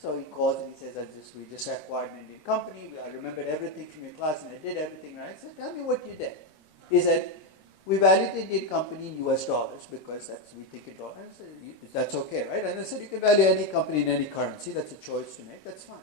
So he calls and he says, we just acquired an Indian company. I remembered everything from your class and I did everything right. I said, tell me what you did. He said, we valued the Indian company in US dollars because we think in dollars. I said, that's okay, right? And I said, you can value any company in any currency. That's a choice to make. That's fine.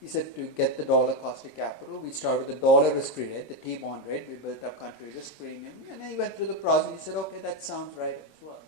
He said, to get the dollar cost of capital, we start with the dollar risk-free rate, the T-bond rate. We built up country risk premium. And then he went through the process. He said, okay, that sounds right as well.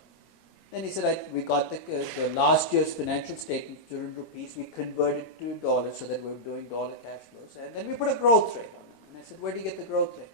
Then he said, we got the last year's financial statements during rupees. We converted to dollars so that we were doing dollar cash flows. And then we put a growth rate on them. And I said, where do you get the growth rate?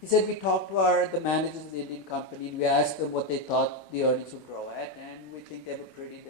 He said, we talked to the managers of the Indian company, and we asked them what they thought the earnings would grow at, and we think they were pretty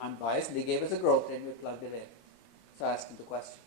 unbiased, and they gave us a growth rate, and we plugged it in. So I asked him the question.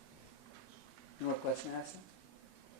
You know what question I asked him?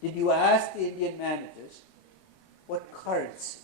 Did you ask the Indian managers what currency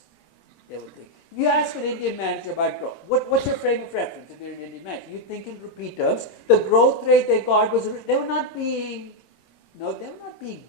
they would think? If you ask an Indian manager about growth, what's your frame of reference if you're an Indian manager? You think in rupee terms. The growth rate they got was, they were not being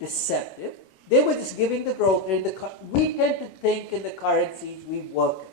deceptive. They were just giving the growth rate. We tend to think in the currencies we work in.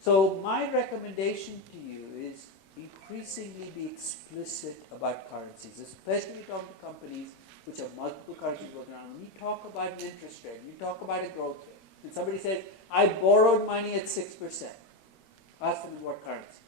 So my recommendation to you is increasingly be explicit about currencies, especially when you talk to companies which have multiple currencies working around. When you talk about an interest rate, when you talk about a growth rate, and somebody says, I borrowed money at 6%. Ask them in what currency.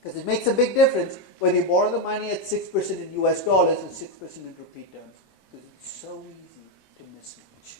Because it makes a big difference whether you borrow the money at 6% in US dollars or 6% in rupee terms. Because it's so easy to mismatch.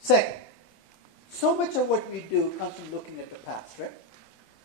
Second, so much of what we do comes from looking at the past, right?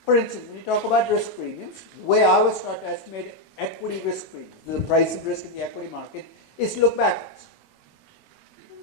For instance, when you talk about risk premiums, the way I was taught to estimate equity risk premiums, the price of risk in the equity market, is to look backwards.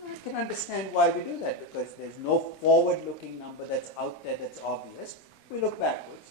I can understand why we do that, because there's no forward-looking number that's out there that's obvious. We look backwards.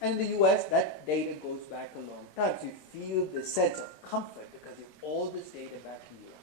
And in the US, that data goes back a long time. So you feel the sense of comfort because you have all this data back in the US.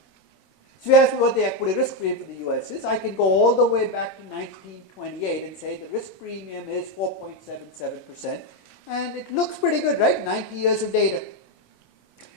So if you ask me what the equity risk premium for the US is, I can go all the way back to 1928 and say the risk premium is 4.77%. And it looks pretty good, right? 90 years of data.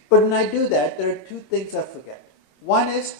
But when I do that, there are two things I forget. One is,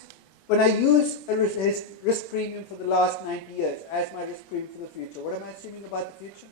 when I use a risk premium for the last 90 years as my risk premium for the future, what am I assuming about the future?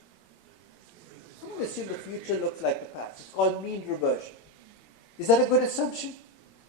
I'm going to assume the future looks like the past. It's called mean reversion. Is that a good assumption?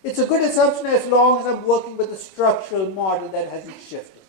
It's a good assumption as long as I'm working with a structural model that hasn't shifted.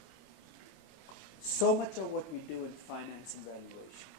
So much of what we do in finance and valuation,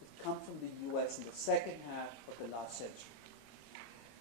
it comes from the US in the second half of the last century.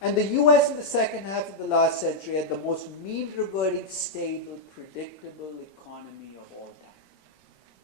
And the US in the second half of the last century had the most mean reverting, stable, predictable economy of all time.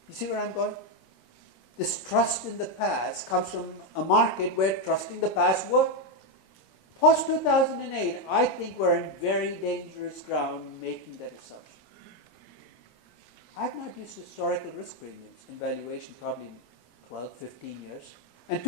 You see where I'm going? This trust in the past comes from a market where trusting the past worked. Post 2008, I think we're in very dangerous ground making that assumption. I've not used historical risk premiums in valuation probably in 12, 15 years. And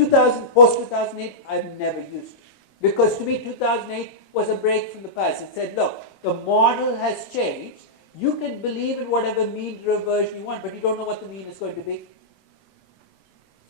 post 2008, I've never used it. Because to me, 2008 was a break from the past. It said, look, the model has changed. You can believe in whatever mean reversion you want, but you don't know what the mean is going to be.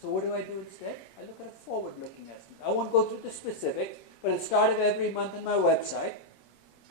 So what do I do instead? I look at a forward-looking estimate. I won't go through the specifics, but at the start of every month on my website,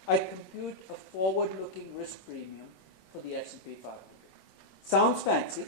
I compute a forward-looking risk premium for the S&P 500. Sounds fancy,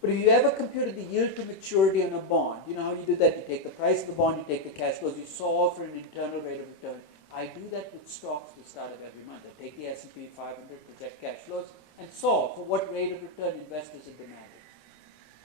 but if you ever computed the yield to maturity on a bond, you know how you do that? You take the price of the bond, you take the cash flows, you solve for an internal rate of return. I do that with stocks at the start of every month. I take the S&P 500, project cash flows, and solve for what rate of return investors are demanding.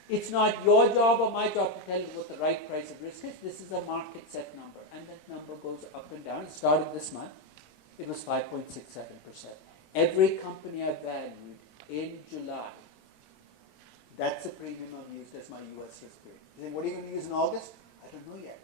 It's not your job or my job to tell you what the right price of risk is. This is a market set number, and that number goes up and down. It started this month. It was 5.67%. Every company I valued in July, that's the premium I've used as my US risk premium. You think, what are you going to use in August? I don't know yet.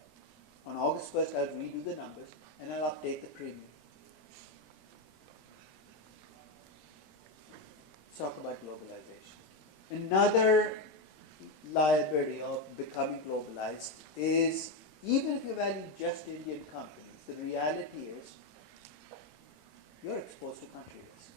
On August 1st, I'll redo the numbers, and I'll update the premium. Let's talk about globalization. Another liability of becoming globalized is, even if you value just Indian companies, the reality is you're exposed to country risk.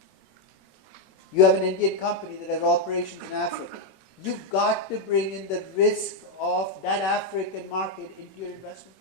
You have an Indian company that has operations in Africa. You've got to bring in the risk of that African market into your investment.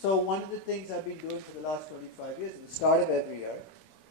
So one of the things I've been doing for the last 25 years, at the start of every year,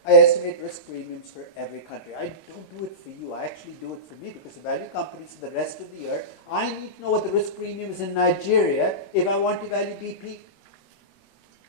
I estimate risk premiums for every country. I don't do it for you. I actually do it for me, because the value companies for the rest of the year, I need to know what the risk premium is in Nigeria if I want to value BP.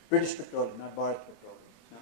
British Petroleum, not Bharat Petroleum. No.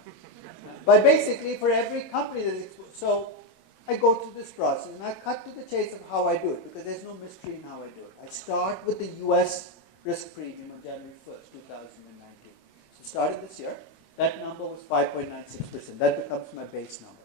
But basically, for every company that is exposed. So I go through this process, and I cut to the chase of how I do it, because there's no mystery in how I do it. I start with the US risk premium on January 1st, 2019. So started this year. That number was 5.96%. That becomes my base number.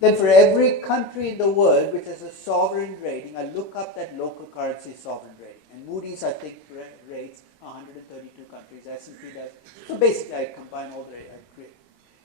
Then for every country in the world which has a sovereign rating, I look up that local currency sovereign rating. And Moody's, I think, rates 132 countries. S&P does. So basically, I combine all the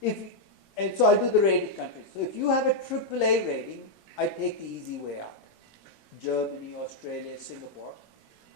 ratings. And so I do the rated countries. So if you have a AAA rating, I take the easy way out. Germany, Australia, Singapore.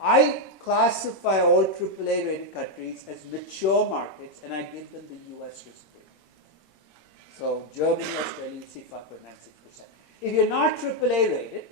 I classify all AAA rated countries as mature markets, and I give them the US risk premium. So Germany, Australia, you see 5.96%. If you're not AAA rated,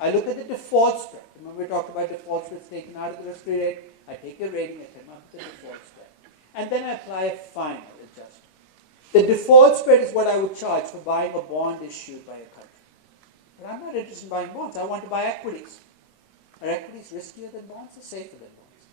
I look at the default spread. Remember we talked about default spreads taken out of the risk rate? I take your rating, I come up with the default spread. And then I apply a final adjustment. The default spread is what I would charge for buying a bond issued by a country. But I'm not interested in buying bonds. I want to buy equities. Are equities riskier than bonds or safer than bonds?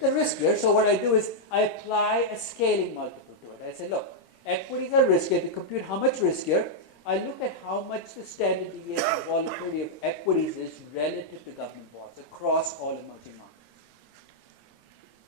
They're riskier. So what I do is I apply a scaling multiple to it. I say, look, equities are riskier. To compute how much riskier, I look at how much the standard deviation volatility of equities is relative to government bonds across all emerging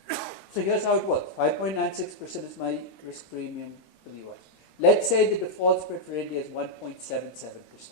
markets. So here's how it works. 5.96% is my risk premium for the US. Let's say the default spread for India is 1.77%.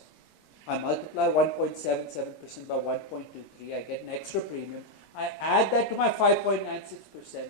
I multiply 1.77% by 1.23, I get an extra premium. I add that to my 5.96%,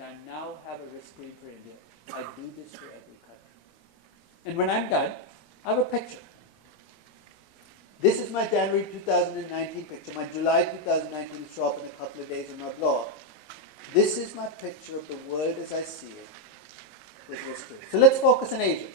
I now have a risk premium for India. I do this for every country. And when I'm done, I have a picture. This is my January 2019 picture. My July 2019 will show up in a couple of days on my blog. This is my picture of the world as I see it with risk premium. So let's focus on Asia.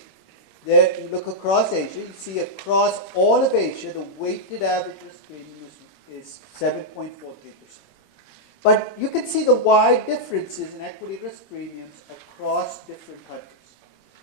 There, you look across Asia, you see across all of Asia, the weighted average risk premium is 7.43%. But you can see the wide differences in equity risk premiums across different countries.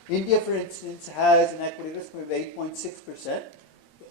India, for instance, has an equity risk premium of 8.6%.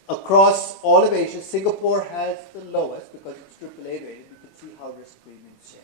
Across all of Asia, Singapore has the lowest because it's AAA rated. You can see how risk premiums change.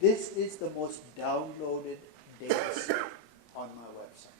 This is the most downloaded data set on my website.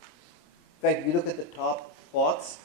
In fact, if you look at the top box,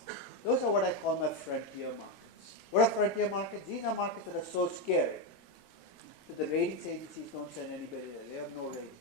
those are what I call my frontier markets. What are frontier markets? These are markets that are so scary that the ratings agencies don't send anybody there. They have no rating.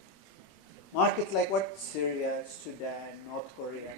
Markets like what? Syria, Sudan, North Korea.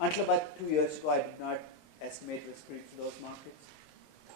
Until about 2 years ago, I did not estimate risk premium for those markets.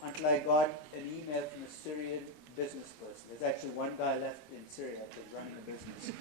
Until I got an email from a Syrian business person. There's actually one guy left in Syria that's running a business.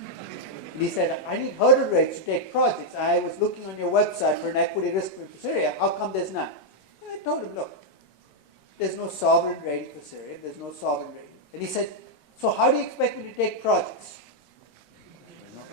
And he said, I need hurdle rates to take projects. I was looking on your website for an equity risk premium for Syria. How come there's none? And I told him, look, there's no sovereign rating for Syria. There's no sovereign rating. And he said, so how do you expect me to take projects?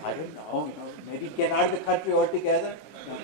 I don't know, maybe get out of the country altogether. No.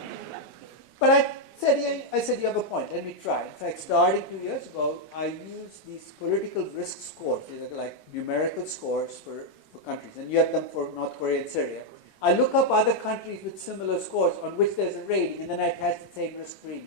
But I said, you have a point, let me try. In fact, starting 2 years ago, I used these political risk scores. These are like numerical scores for countries. And you have them for North Korea and Syria. I look up other countries with similar scores on which there's a rating, and then I attach the same risk premium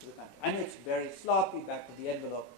to the country. I know it's very sloppy back of the envelope,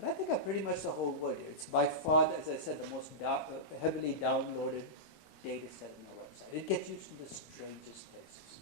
but I think I pretty much the whole world here. It's by far, as I said, the most heavily downloaded data set on the website. It gets used in the strangest places.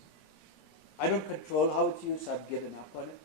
I don't control how it's used, so I've given up on it.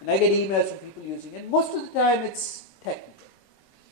And I get emails from people using it. Most of the time it's technical.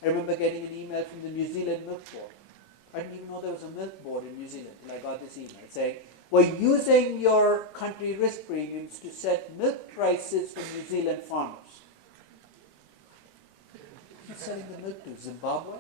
I remember getting an email from the New Zealand Milk Board. I didn't even know there was a milk board in New Zealand until I got this email saying, we're using your country risk premiums to set milk prices for New Zealand farmers. Who's selling the milk to? Zimbabwe?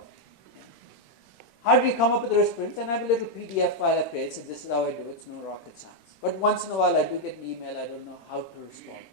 How do you come up with the risk premiums? And I have a little PDF file I create, so this is how I do it. It's no rocket science. But once in a while I do get an email, I don't know how to respond.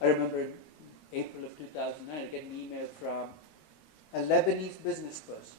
I remember in April of 2009, I get an email from a Lebanese business person.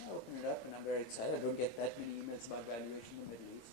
I open it up and I'm very excited. I don't get that many emails about valuation in the Middle East.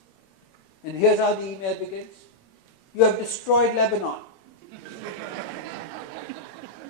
And here's how the email begins. You have destroyed Lebanon.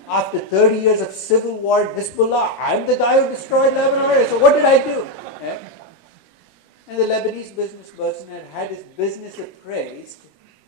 After 30 years of civil war in Hezbollah, I'm the guy who destroyed Lebanon. So what did I do? Eh? And the Lebanese business person had his business appraised,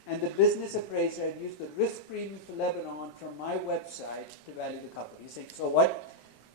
and the business appraiser had used the risk premium for Lebanon from my website to value the company. He's saying, so what?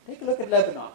Take a look at Lebanon.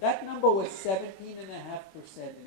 That number was 17.5% in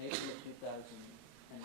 April of 2009.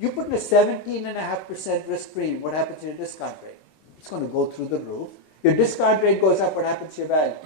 You put in a 17.5% risk premium, what happens to your discount rate? It's going to go through the roof. Your discount rate goes up, what happens to your value?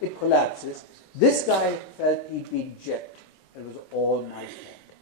It collapses. This guy felt he'd been gypped. It was all my fault.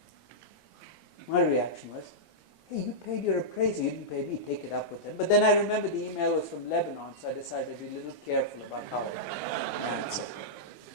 My reaction was, hey, you paid your appraiser, you didn't pay me, take it up with him. But then I remember the email was from Lebanon, so I decided to be a little careful about how I answered.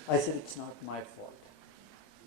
I said, it's not my fault.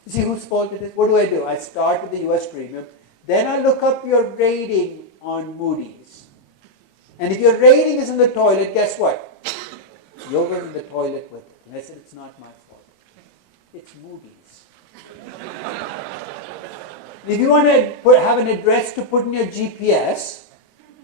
You see whose fault it is? What do? I start with the US premium. Then I look up your rating on Moody's. And if your rating is in the toilet, guess what? You're in the toilet with it. And I said, it's not my fault. It's Moody's. If you want to have an address to put in your GPS,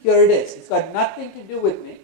here it is. It's got nothing to do with me.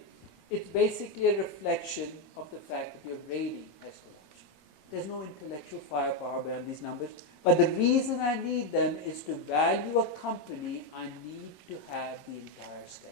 It's basically a reflection of the fact that your rating has collapsed. There's no intellectual firepower behind these numbers. But the reason I need them is to value a company, I need to have the entire scale.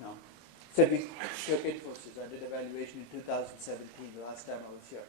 No. So we took Infosys. I did a valuation in 2017, the last time I was here.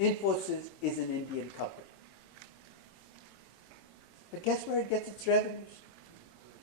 Infosys is an Indian company. But guess where it gets its revenues?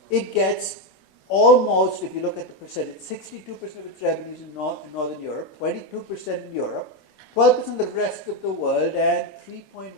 It gets almost, if you look at the percentage, 62% of its revenues in Northern Europe, 22% in Europe, 12% in the rest of the world, and 3.19%.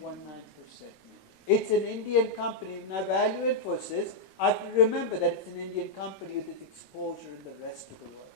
It's an Indian company. When I value Infosys, I have to remember that it's an Indian company with its exposure in the rest of the world.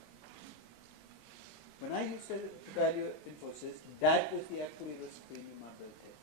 When I used to value Infosys, that was the equity risk premium I built in.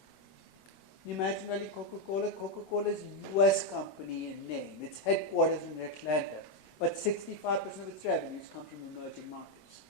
Can you imagine valuing Coca-Cola? Coca-Cola is a US company in name. Its headquarters in Atlanta. But 65% of its revenues come from emerging markets.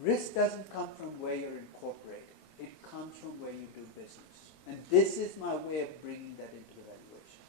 Risk doesn't come from where you're incorporated. It comes from where you do business. And this is my way of bringing that into the valuation.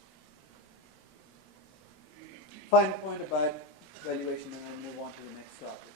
Final point about valuation, and I'll move on to the next topic.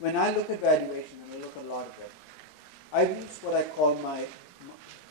When I look at valuation, and I look at a lot of it, I use what I call my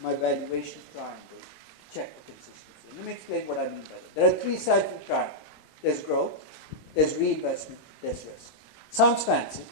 valuation triangle to check the consistency. Let me explain what I mean by that. There are three sides of the triangle. There's growth, there's reinvestment, there's risk. Sounds fancy,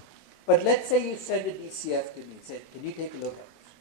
but let's say you send a DCF to me and say, can you take a look at this?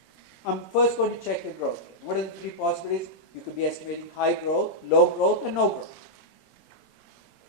I'm first going to check your growth rate. What are the three possibilities? You could be estimating high growth, low growth, and no growth.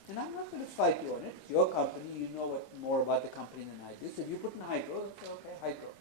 And I'm not going to fight you on it. It's your company. You know more about the company than I do. So if you put in high growth, I'll say, okay, high growth.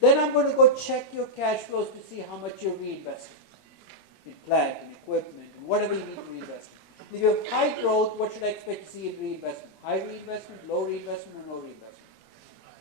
Then I'm going to go check your cash flows to see how much you're reinvesting in plant and equipment and whatever you need to reinvest. If you have high growth, what should I expect to see in reinvestment? High reinvestment, low reinvestment, or no reinvestment?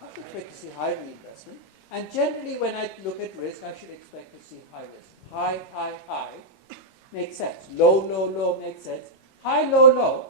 I should expect to see high reinvestment. And generally, when I look at risk, I should expect to see high risk. High, high, high makes sense. Low, low, low makes sense. High, low, low,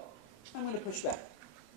I'm going to push back.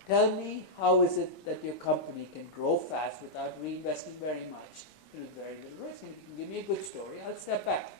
Tell me how is it that your company can grow fast without reinvesting very much with very little risk. And if you can give me a good story, I'll step back.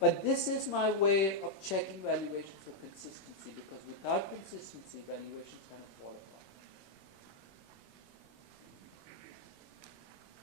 But this is my way of checking valuation for consistency, because without consistency, valuations kind of fall apart.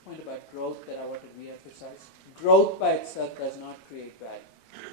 Point about growth that I want to re-emphasize. Growth by itself does not create value.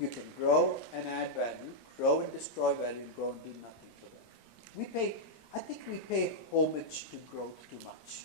You can grow and add value, grow and destroy value, and grow and do nothing for value. I think we pay homage to growth too much.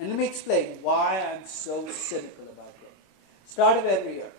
And let me explain why I'm so cynical about growth. Start of every year.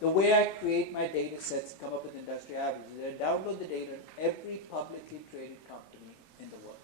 The way I create my data sets and come up with industry averages is I download the data on every publicly traded company in the world.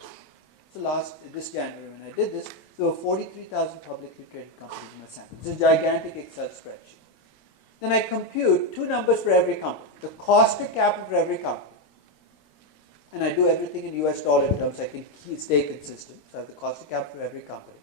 So this January when I did this, there were 43,000 publicly traded companies in my sample. It's a gigantic Excel spreadsheet. Then I compute two numbers for every company. The cost of capital for every company. And I do everything in US dollar terms so I can stay consistent. So I have the cost of capital for every company.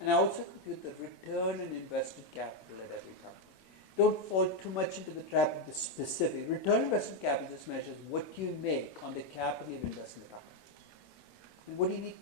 And I also compute the return on invested capital at every company. Don't fall too much into the trap of the specific. Return on invested capital just measures what you make on the capital you've invested in the company. And what do you need?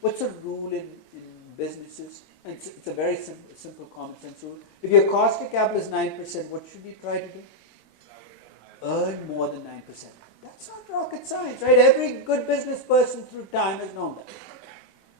What's a rule in businesses? And it's a very simple common sense rule. If your cost of capital is 9%, what should you try to do? Earn more than 9%. That's not rocket science, right? Every good business person through time has known that.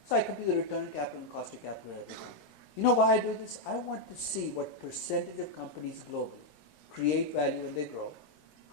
So I compute the return on capital and cost of capital every time. You know why I do this? I want to see what percentage of companies globally create value when they grow,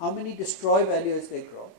how many destroy value as they grow,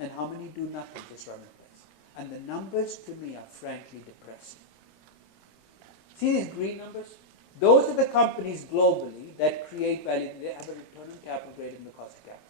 and how many do nothing, just run in place. And the numbers to me are frankly depressing. See these green numbers? Those are the companies globally that create value. They have a return on capital greater than the cost of capital.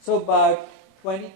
So about 22%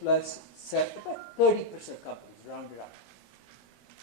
plus, about 30% companies, rounded up,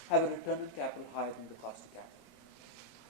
have a return on capital higher than the cost of capital.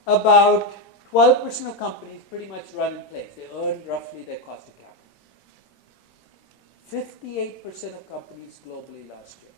About 12% of companies pretty much run in place. They earn roughly their cost of capital. 58% of companies globally last year,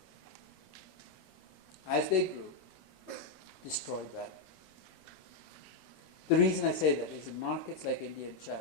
as they grew, destroyed value. The reason I say that is in markets like India and China,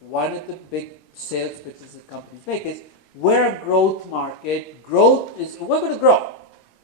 one of the big sales pitches that companies make is, we're a growth market, we're going to grow.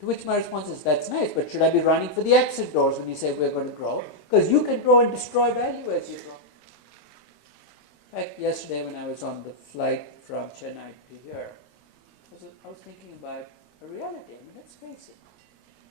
To which my response is, that's nice, but should I be running for the exit doors when you say we're going to grow? Because you can grow and destroy value as you grow. In fact, yesterday when I was on the flight from Chennai to here, I was thinking about a reality. I mean, let's face it.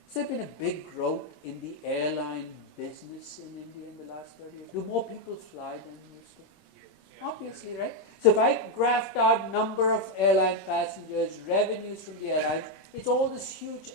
Has there been a big growth in the airline business in India in the last 30 years? Do more people fly than used to? Yeah. Obviously, right? So if I graphed out number of airline passengers, revenues from the airlines, it's all this huge,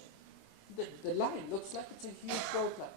the line looks like it's a huge growth line.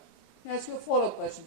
Let me ask you a follow-up question.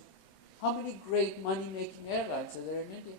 How many great money-making airlines are there in India?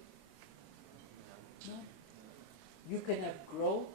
No. You can have growth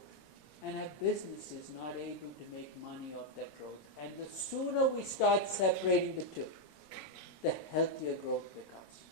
and have businesses not able to make money off that growth. And the sooner we start separating the two, the healthier growth becomes.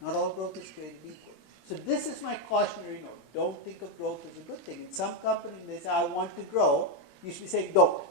Not all growth is created equal. So this is my cautionary note. Don't think of growth as a good thing. In some companies, they say, I want to grow. You should be saying, don't.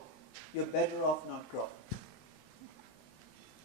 You're better off not growing.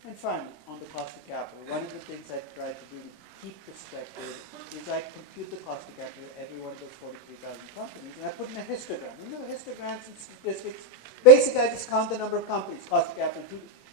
And finally, on the cost of capital, one of the things I try to do to keep perspective is I compute the cost of capital of every one of those 43,000 companies, and I put in a histogram. You know histograms and statistics? Basically, I just count the number of companies, cost of capital.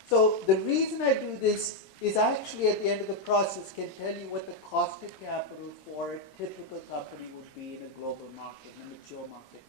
So the reason I do this is I actually, at the end of the process, can tell you what the cost of capital for a typical company would be in a global market, in a mature market.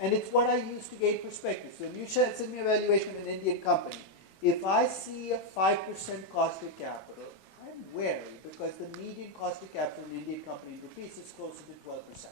And it's what I use to gain perspective. So when you send me a valuation of an Indian company, if I see a 5% cost of capital, I'm wary because the median cost of capital in an Indian company in rupees is closer to 12%.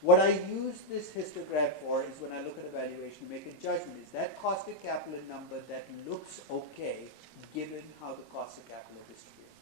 What I use this histogram for is when I look at a valuation to make a judgment. Is that cost of capital a number that looks okay given how the cost of capital is distributed?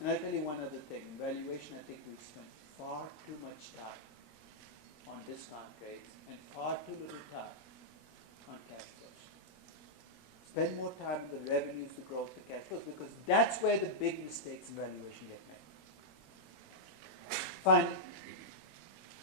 And I'll tell you one other thing. In valuation, I think we spend far too much time on discount rates and far too little time on cash flows. Spend more time on the revenues, the growth, the cash flows, because that's where the big mistakes in valuation get made. Finally,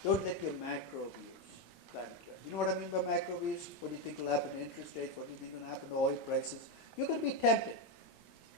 don't let your macro views climb into it. You know what I mean by macro views? What do you think will happen to interest rates? What do you think will happen to oil prices? You're going to be tempted,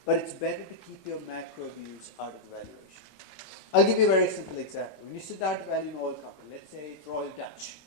but it's better to keep your macro views out of the valuation. I'll give you a very simple example. When you sit down to value an oil company, let's say it's Royal Dutch.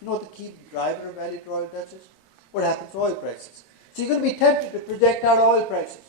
You know what the key driver of value to Royal Dutch is? What happens to oil prices? So you're going to be tempted to project out oil prices.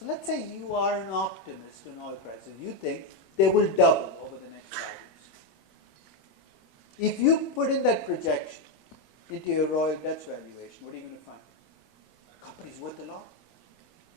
So let's say you are an optimist on oil prices. You think they will double over the next 5 years. If you put in that projection into your Royal Dutch valuation, what are you going to find? The company's worth a lot.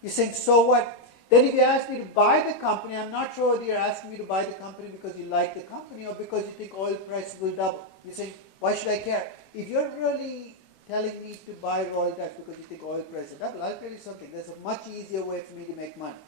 You're saying, so what? Then if you ask me to buy the company, I'm not sure whether you're asking me to buy the company because you like the company or because you think oil prices will double. You're saying, why should I care? If you're really telling me to buy Royal Dutch because you think oil prices will double, I'll tell you something. There's a much easier way for me to make money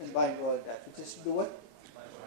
than buying Royal Dutch, which is to do what?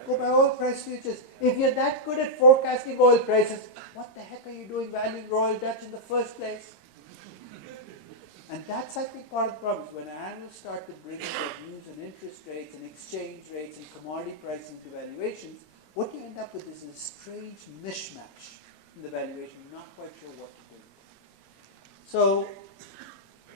Go buy oil price futures. If you're that good at forecasting oil prices, what the heck are you doing valuing Royal Dutch in the first place? And that's, I think, part of the problem. When analysts start to bring in their views on interest rates and exchange rates and commodity pricing to valuations, what you end up with is a strange mishmash in the valuation. You're not quite sure what to do. So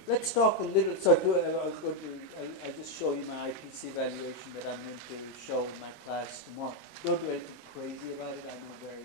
let's talk a little. So I'll just show you my ITC valuation that I'm going to show in my class tomorrow. Don't do anything crazy about it. I know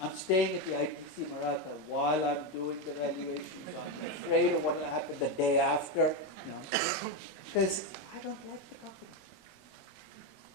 I'm staying at the ITC Maratha while I'm doing the valuation. So I'm afraid of what will happen the day after. Because I don't like the company.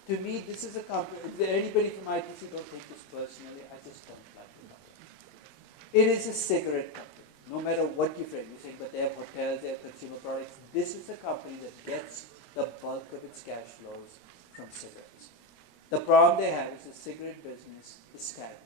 To me, this is a company. If there anybody from ITC, don't take this personally. I just don't like the company. It is a cigarette company. No matter what you frame, you say, but they have hotels, they have consumer products. This is a company that gets the bulk of its cash flows from cigarettes. The problem they have is the cigarette business is stagnant.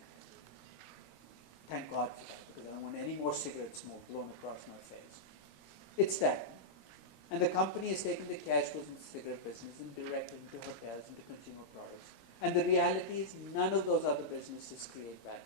Thank God for that, because I don't want any more cigarette smoke blown across my face. It's stagnant. And the company has taken the cash flows in the cigarette business and directed into hotels, into consumer products. And the reality is none of those other businesses create value.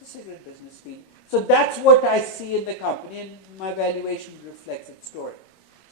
The cigarette business field. So that's what I see in the company, and my valuation reflects its story.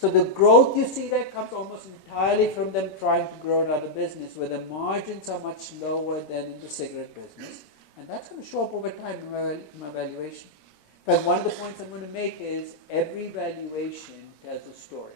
So the growth you see there comes almost entirely from them trying to grow another business where the margins are much lower than in the cigarette business. And that's going to show up over time in my valuation. But one of the points I'm going to make is every valuation tells a story.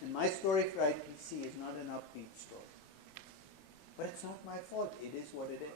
And my story for ITC is not an upbeat story. But it's not my fault. It is what it is.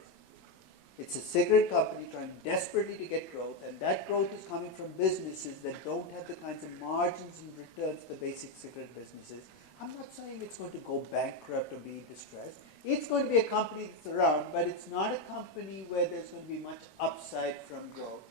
It's a cigarette company trying desperately to get growth, and that growth is coming from businesses that don't have the kinds of margins and returns the basic cigarette businesses. I'm not saying it's going to go bankrupt or be distressed. It's going to be a company that's around, but it's not a company where there's going to be much upside from growth,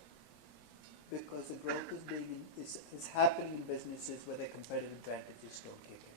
because the growth is happening in businesses where their competitive advantages don't kick in.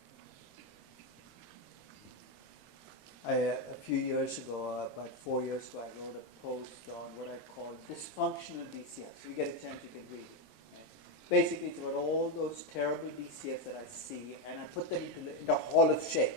A few years ago, about 4 years ago, I wrote a post on what I call dysfunctional DCFs. If you get a chance, you can read it. Right? Basically, it's about all those terrible DCFs that I see, and I put them into the hall of shame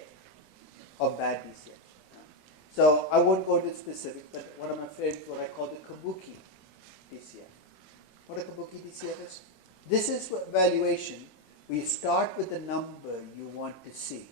of bad DCFs. So I won't go into specifics, but one of my favorites, what I call the kabuki DCF. What a kabuki DCF is? This is valuation. We start with the number you want to see.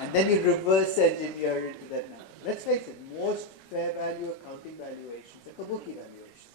And then you reverse engineer into that number. Let's face it, most fair value accounting valuations are kabuki valuations.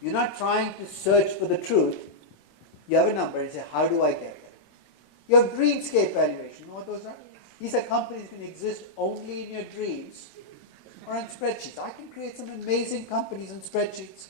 You're not trying to search for the truth. You have a number and say, how do I get there? You have dreamscape valuation. You know what those are? These are companies that can exist only in your dreams or on spreadsheets. I can create some amazing companies on spreadsheets.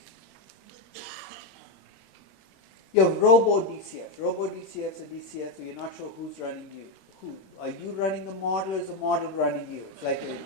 You have robo-DCFs. Robo-DCFs are DCFs where you're not sure who's running you. Who? Are you running the model or is the model running you? It's like and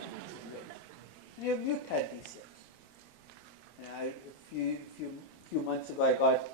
you have mutant DCFs. A few months ago I got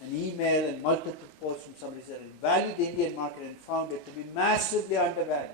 an email and multiple posts from somebody who said, I valued the Indian market and found it to be massively undervalued.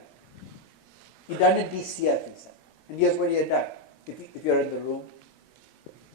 He'd done a DCF, he said. And here's what he had done. If you're in the room,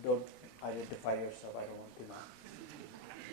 don't identify yourself, I don't want to know.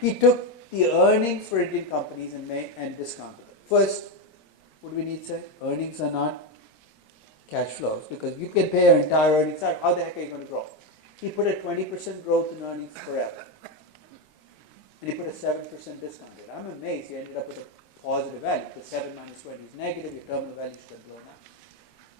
He took the earnings for Indian companies and discounted them. First, what do we need to say? Earnings are not cash flows because you can pay your entire earnings out. How the heck are you going to grow? He put a 20% growth in earnings forever. And he put a 7% discount rate. I'm amazed he ended up with a positive value because 7 minus 20 is negative. Your terminal value should have blown up.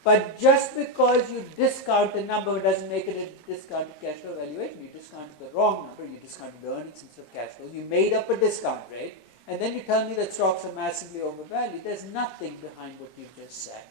But just because you discount a number doesn't make it a discounted cash flow valuation. You discounted the wrong number. You discounted the earnings instead of cash flows. You made up a discount rate. And then you tell me that stocks are massively overvalued. There's nothing behind what you just said.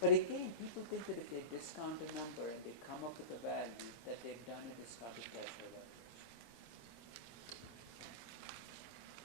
But again, people think that if they discount a number and they come up with a value, that they've done a discounted cash flow valuation.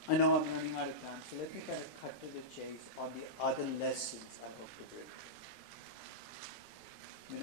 I know I'm running out of time, so let me kind of cut to the chase on the other lessons I hope to bring.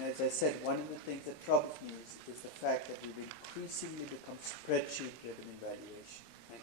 As I said, one of the things that troubles me is the fact that we've increasingly become spreadsheet-driven in valuation. Right?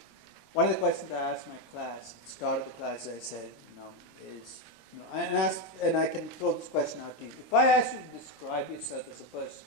One of the questions I asked my class, at the start of the class, I said, is, and I can throw this question out to you. If I asked you to describe yourself as a person,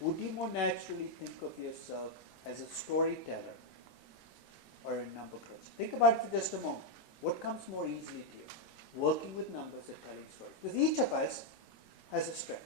would you more naturally think of yourself as a storyteller or a number cruncher? Think about it for just a moment. What comes more easily to you? Working with numbers or telling stories? Because each of us has a strength.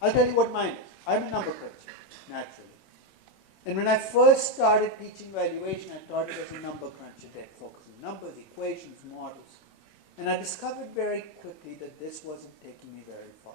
I'll tell you what mine is. I'm a number cruncher, naturally. And when I first started teaching valuation, I taught it as a number cruncher, focusing on numbers, equations, models. And I discovered very quickly that this wasn't taking me very far.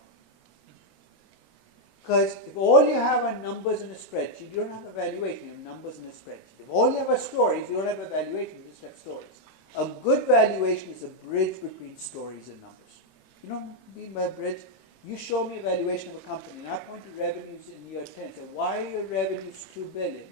Because if all you have are numbers in a spreadsheet, you don't have a valuation, you have numbers in a spreadsheet. If all you have are stories, you don't have a valuation, you just have stories. A good valuation is a bridge between stories and numbers. You know what I mean by bridge? You show me a valuation of a company, and I point to revenues in year 10. So why are your revenues $2 billion?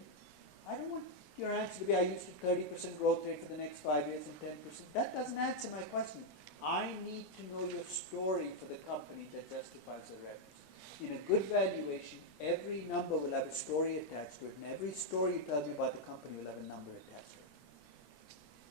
I don't want your answer to be, I used a 30% growth rate for the next 5 years and 10%. That doesn't answer my question. I need to know your story for the company that justifies the revenues. In a good valuation, every number will have a story attached to it, and every story you tell me about the company will have a number attached to it.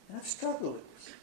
And I've struggled with this,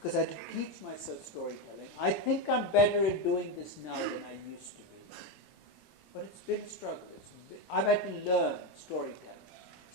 because I had to teach myself storytelling. I think I'm better at doing this now than I used to be. But it's been a struggle. I've had to learn storytelling.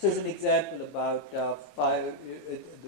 So as an example about the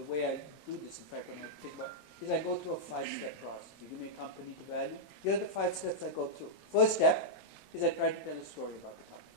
way I do this, in fact, when I think about it, is I go through a 5-step process. You give me a company to value. Here are the 5 steps I go through. First step is I try to tell a story about the company.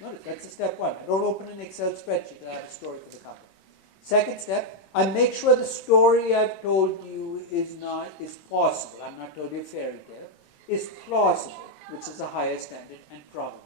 Notice, that's the step 1. I don't open an Excel spreadsheet and I have a story for the company. Second step, I make sure the story I've told you is possible. I'm not telling you a fairy tale. Is plausible, which is a higher standard, and probable.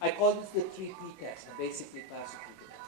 I call this the 3P test, a basically classical test.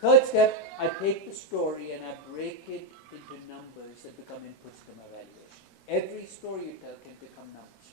Third step, I take the story and I break it into numbers that become inputs to my valuation. Every story you tell can become numbers.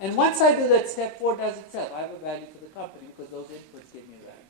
And once I do that, step 4 does itself. I have a value for the company because those inputs give me value.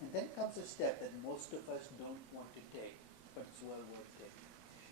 And then comes a step that most of us don't want to take, but it's well worth taking.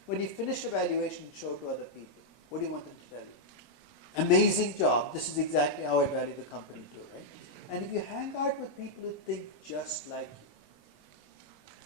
When you finish a valuation and show it to other people, what do you want them to tell you? Amazing job. This is exactly how I value the company too, right? And if you hang out with people who think just like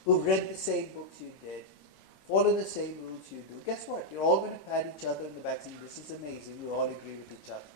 you, who've read the same books you did, follow the same rules you do, guess what? You're all going to pat each other in the back saying, this is amazing, we all agree with each other.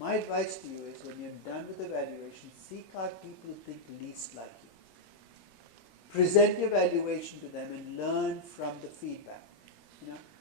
My advice to you is when you're done with the valuation, seek out people who think least like you. Present your valuation to them and learn from the feedback.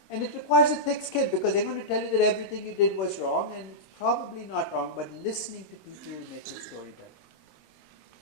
And it requires a thick skin because they're going to tell you that everything you did was wrong, and probably not wrong, but listening to people will make the story better.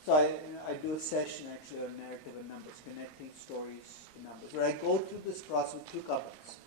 So I do a session actually on narrative and numbers, connecting stories to numbers, where I go through this process with two companies.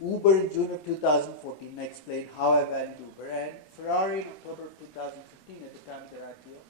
Uber in June of 2014, I explained how I valued Uber, and Ferrari in October of 2015 at the time of their IPO.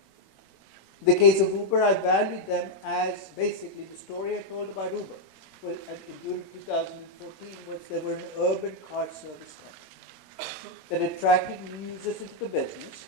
In the case of Uber, I valued them as basically the story I told about Uber. Well, during 2014 was they were an urban car service company that attracted new users into the business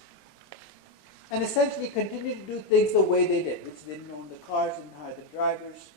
and essentially continued to do things the way they did, which they didn't own the cars, didn't hire the drivers,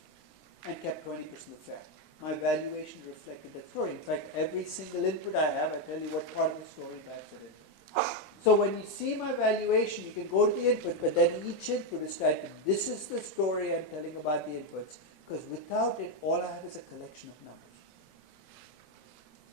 and kept 20% of the fare. My valuation reflected that story. In fact, every single input I have, I tell you what part of the story backs that input. So when you see my valuation, you can go to the input, but then each input is tied to, this is the story I'm telling about the inputs, because without it, all I have is a collection of numbers.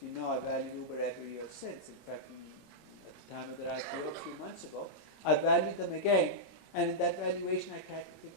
You know, I valued Uber every year since. In fact, at the time of the IPO a few months ago, I valued them again, and in that valuation, I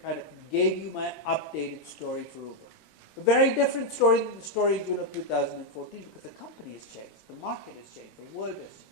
kind of gave you my updated story for Uber. A very different story than the story in June of 2014, because the company has changed, the market has changed, the world has changed.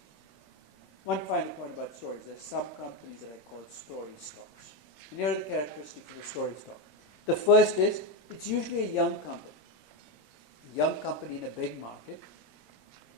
One final point about stories. There are some companies that I call story stocks. And here are the characteristics of a story stock. The first is, it's usually a young company. A young company in a big market.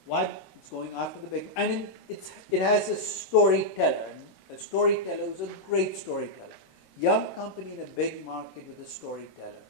Why? It's going after the big, and it has a storyteller, and a storyteller who's a great storyteller. Young company in a big market with a storyteller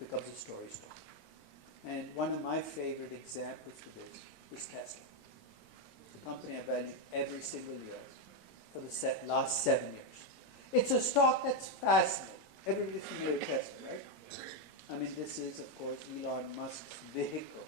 becomes a story stock. And one of my favorite examples for this is Tesla. The company I value every single year for the last 7 years. It's a stock that's fascinating. Everybody's familiar with Tesla, right? I mean, this is, of course, Elon Musk's vehicle.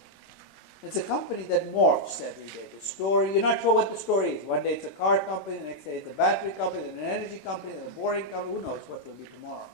It's a company that morphs every day. The story, you're not sure what the story is. One day it's a car company, the next day it's a battery company, then an energy company, then a boring company. Who knows what it will be tomorrow?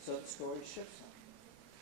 So the story shifts on.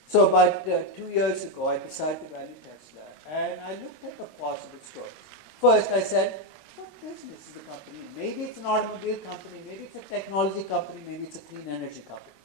So about 2 years ago, I decided to value Tesla, and I looked at the possible stories. First, I said, what business is the company in? Maybe it's an automobile company, maybe it's a technology company, maybe it's a clean energy company.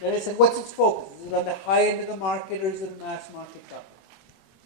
Then I said, what's its focus? Is it on the high end of the market, or is it a mass market company?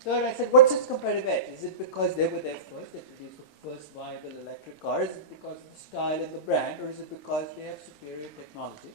Third, I said, what's its competitive edge? Is it because they were there first, they produced the first viable electric car? Is it because of the style and the brand, or is it because they have superior technology?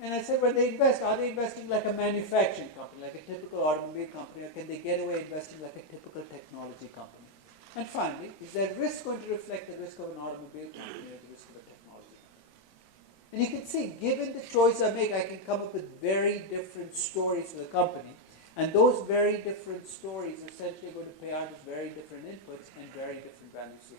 And I said, when they invest, are they investing like a manufacturing company, like a typical automobile company, or can they get away investing like a typical technology company? And finally, is their risk going to reflect the risk of an automobile company or the risk of a technology company? And you can see, given the choice I make, I can come up with very different stories for the company. And those very different stories are essentially going to pay out as very different inputs and very different values to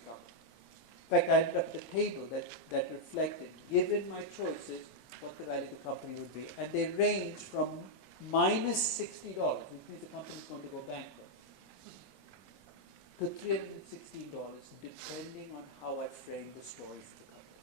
the company. In fact, I ended up with a table that reflected, given my choices, what the value of the company would be. And they range from minus $60, which means the company is going to go bankrupt, to $316, depending on how I frame the story for the company.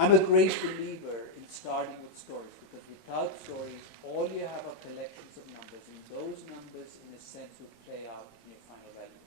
I'm a great believer in starting with stories, because without stories, all you have are collections of numbers, and those numbers, in a sense, will play out in your final valuation.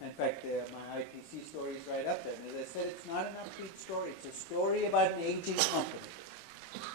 In fact, my ITC story is right up there. And as I said, it's not an upbeat story. It's a story about an aging company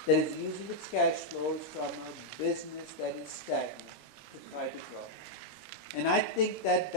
that is using its cash flows from a business that is stagnant to try to grow. And I think that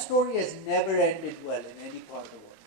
story has never ended well in any part of the world,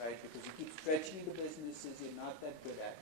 right? Because you keep stretching into businesses you're not that good at.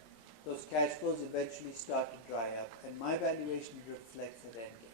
Those cash flows eventually start to dry up, and my valuation reflects that end game.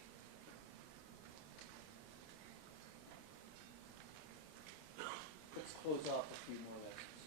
Let's close off a few more lessons.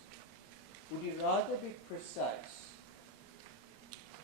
Would you rather be precise?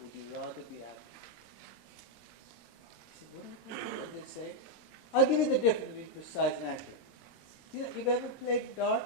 Would you rather be accurate? What did they say? I'll give you the difference between precise and accurate. You've ever played dart?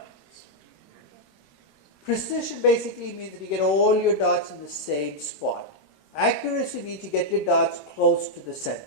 Precision basically means that you get all your dots in the same spot. Accuracy means you get your dots close to the center.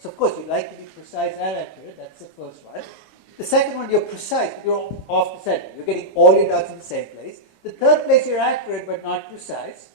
So of course you like to be precise and accurate. That's the first one. The second one, you're precise, but you're off the center. You're getting all your dots in the same place. The third place, you're accurate but not precise.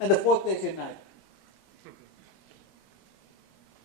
And the fourth place, you're neither.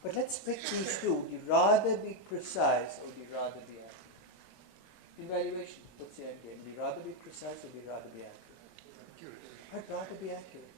But let's pick these two. Would you rather be precise or would you rather be accurate? In valuation, what's the end game? Would you rather be precise or would you rather be accurate? I'd rather be accurate.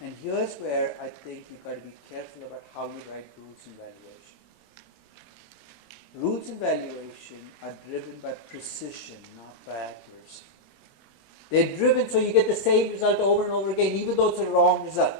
And here's where I think you've got to be careful about how you write rules in valuation. Rules in valuation are driven by precision, not by accuracy. They're driven so you get the same result over and over again, even though it's a wrong result.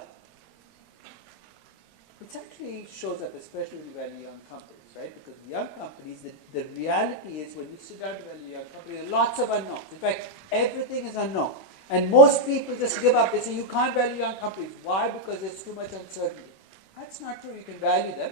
It actually shows up, especially when you value young companies, right? Because young companies, the reality is when you sit down to value young companies, there are lots of unknowns. In fact, everything is unknown. And most people just give up. They say, you can't value young companies. Why? Because there's too much uncertainty. That's not true. You can value them,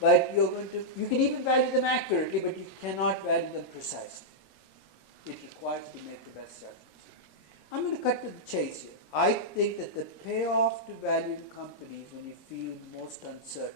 but you can even value them accurately, but you cannot value them precisely. It requires you to make the best judgments. I'm going to cut to the chase here. I think that the payoff to valuing companies when you feel most uncertain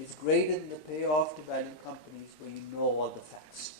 is greater than the payoff to valuing companies where you know all the facts.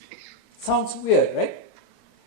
Sounds weird, right?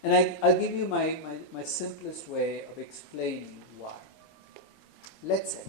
And I'll give you my simplest way of explaining why. Let's say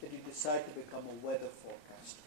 that you decide to become a weather forecaster.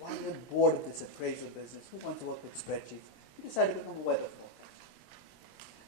Why are you bored of this appraisal business? Who wants to work with spreadsheets? You decide to become a weather forecaster.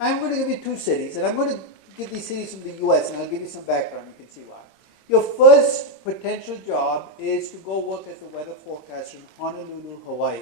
I'm going to give you two cities, and I'm going to give these cities from the US, and I'll give you some background. You can see why. Your first potential job is to go work as a weather forecaster in Honolulu, Hawaii.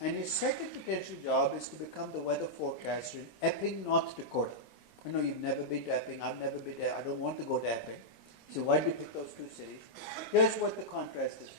And your second potential job is to become the weather forecaster in Epping, North Dakota. I know you've never been to Epping. I've never been there. I don't want to go to Epping. So why do you pick those two cities? Here's what the contrast is.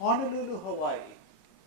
Honolulu, Hawaii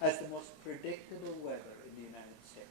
has the most predictable weather in the United States.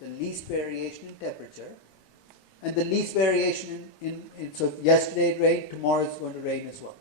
The least variation in temperature, and the least variation so yesterday it rained, tomorrow it's going to rain as well.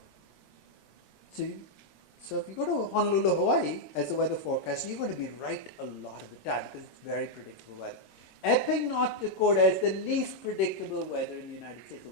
So if you go to Honolulu, Hawaii as a weather forecaster, you're going to be right a lot of the time because it's very predictable weather. Epping, North Dakota has the least predictable weather in the United States.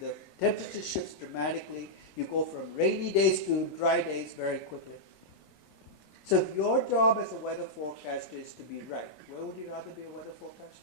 The temperature shifts dramatically. You go from rainy days to dry days very quickly. So if your job as a weather forecaster is to be right, where would you rather be a weather forecaster?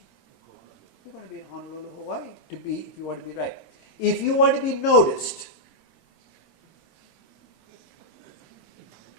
You're going to be in Honolulu, Hawaii, if you want to be right. If you want to be noticed,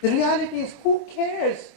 the reality is, who cares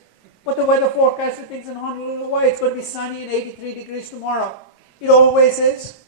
what the weather forecaster thinks in Honolulu, Hawaii? It's going to be sunny and 83 degrees tomorrow. It always is.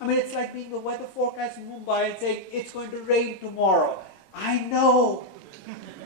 I mean, it's like being the weather forecast in Mumbai and saying, it's going to rain tomorrow. I know.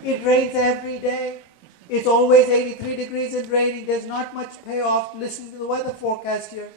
It rains every day. It's always 83 degrees and raining. There's not much payoff listening to the weather forecast here.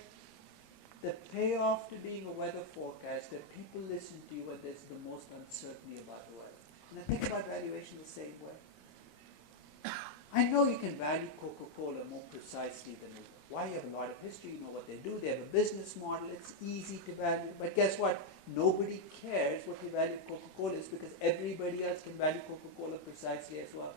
The payoff to being a weather forecaster, people listen to you when there's the most uncertainty about the weather. And I think about valuation the same way. I know you can value Coca-Cola more precisely than Uber. Why? You have a lot of history, you know what they do, they have a business model, it's easy to value. But guess what? Nobody cares what you value Coca-Cola is because everybody else can value Coca-Cola precisely as well.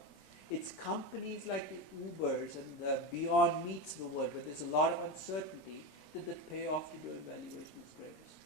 It's companies like the Ubers and the Beyond Meats of the world where there's a lot of uncertainty that the payoff to doing valuation is greatest.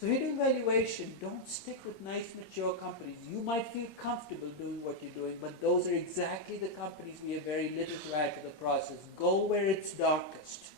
So if you're doing valuation, don't stick with nice, mature companies. You might feel comfortable doing what you're doing, but those are exactly the companies we have very little to add to the process. Go where it's darkest.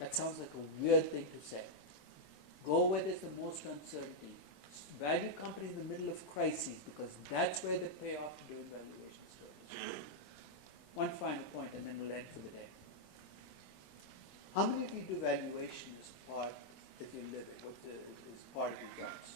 That sounds like a weird thing to say. Go where there's the most uncertainty. Value companies in the middle of crises because that's where the payoff to doing valuation is greatest. One final point and then we'll end for the day. How many of you do valuation as part of your living? What is part of your jobs?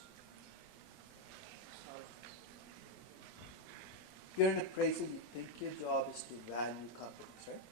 If you're an appraiser, you think your job is to value companies, right?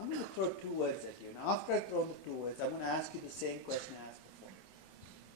I'm going to throw two words at you. Now, after I throw the two words, I'm going to ask you the same question I asked before.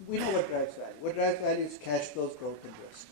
We know what drives value. What drives value is cash flows, growth, and risk.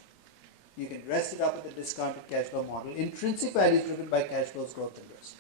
You can dress it up with a discounted cash flow model. Intrinsic value is driven by cash flows, growth, and risk.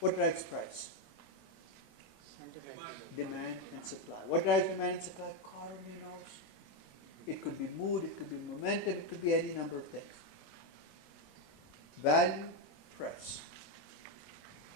What drives price? Demand and supply. What drives demand and supply? Economy knows. It could be mood, it could be momentum, it could be any number of things. Value, price.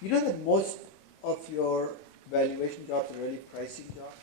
You know that most of your valuation jobs are really pricing jobs?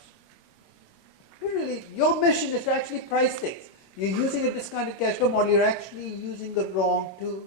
Your mission is to actually price things. You're using a discounted cash flow model, you're actually using the wrong tool.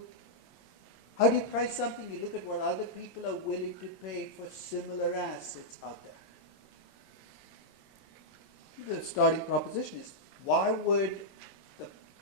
How do you price something? You look at what other people are willing to pay for similar assets out there. The starting proposition is, why would,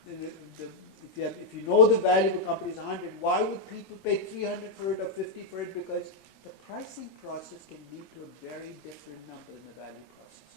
if you know the value of a company is 100, why would people pay 300 for it or 50 for it? Because the pricing process can lead to a very different number in the value process.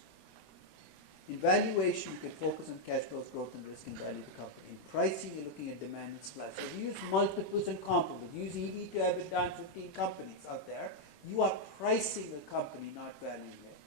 In valuation, you can focus on cash flows, growth, and risk and value of the company. In pricing, you're looking at demand and supply. So if you use multiples and comparables, use EV to EBITDA in 15 companies out there, you are pricing the company, not valuing it.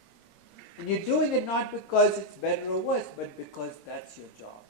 And you're doing it not because it's better or worse, but because that's your job.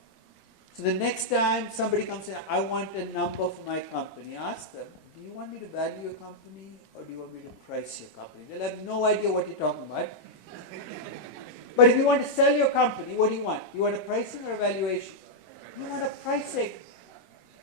So the next time somebody comes in, I want a number for my company, ask them, do you want me to value your company or do you want me to price your company? They'll have no idea what you're talking about. But if you want to sell your company, what do you want? You want a pricing or a valuation? You want a pricing.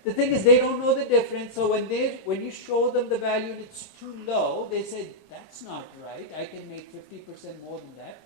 The thing is, they don't know the difference, so when you show them the value and it's too low, they say, that's not right, I can make 50% more than that.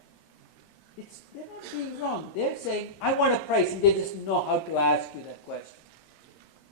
They're not being wrong. They're saying, I want a price, and they just know how to ask you that question.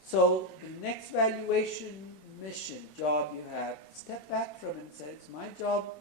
So the next valuation mission, job you have, step back from it and say, it's my job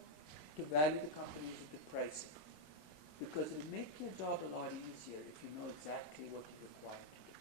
to value the company and to price it. Because it'll make your job a lot easier if you know exactly what you're required to do.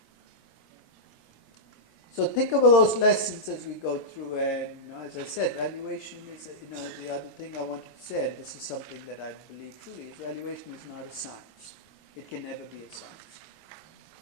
So think of all those lessons as we go through, and as I said, valuation is, the other thing I wanted to say, and this is something that I believe truly, is valuation is not a science. It can never be a science.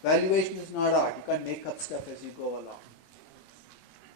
Valuation is not art. You can't make up stuff as you go along.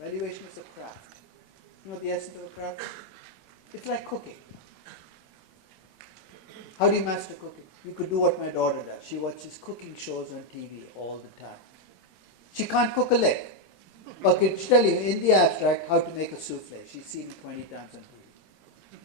Valuation is a craft. You know the essence of a craft? It's like cooking. How do you master cooking? You could do what my daughter does. She watches cooking shows on TV all the time. She can't cook a lick. But can tell you in the abstract how to make a souffle. She's seen it 20 times on TV.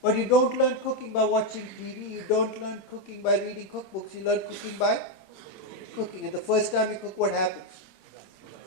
But you don't learn cooking by watching TV. You don't learn cooking by reading cookbooks. You learn cooking by cooking. And the first time you cook, what happens?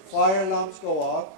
Fire alarms go off.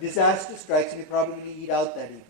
Disaster strikes, and you probably eat out that evening.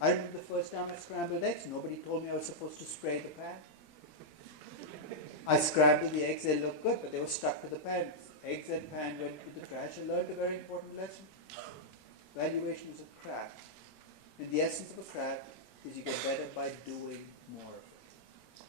I remember the first time I scrambled eggs. Nobody told me I was supposed to spray the pan. I scrambled the eggs. They looked good, but they were stuck to the pan. Eggs and pan went to the trash. I learned a very important lesson. Valuation is a craft. And the essence of a craft is you get better by doing more of it.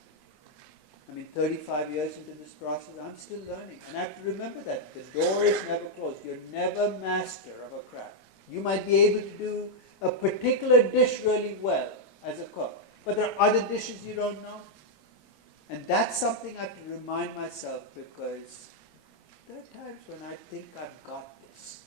I mean, 35 years into this process, I'm still learning. And I have to remember that. The door is never closed. You're never master of a craft. You might be able to do a particular dish really well as a cook. But there are other dishes you don't know. And that's something I have to remind myself, because there are times when I think I've got this.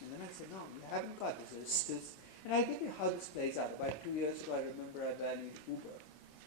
And then I say, no, you haven't got this. There's still. And I'll give you how this plays out. About 2 years ago, I remember I valued Uber.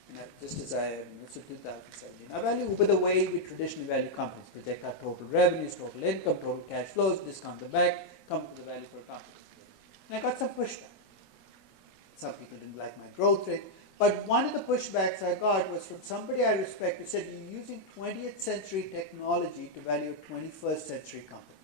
And this is 2017. I value Uber the way we traditionally value companies. Project our total revenues, total income, total cash flows, discount them back, come to the value for a company. And I got some pushback. Some people didn't like my growth rate. But one of the pushbacks I got was from somebody I respect who said, you're using 20th century technology to value a 21st century company.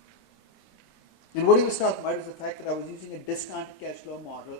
And what he was talking about was the fact that I was using a discounted cash flow model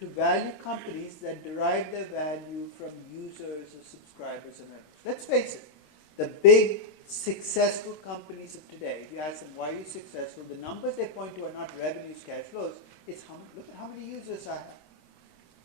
to value companies that derive their value from users or subscribers and members. Let's face it, the big successful companies of today, if you ask them why are you successful, the numbers they point to are not revenues, cash flows, it's look at how many users I have.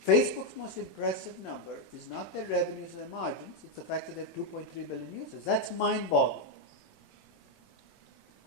Facebook's most impressive number is not their revenues or their margins, it's the fact that they have 2.3 billion users. That's mind-boggling.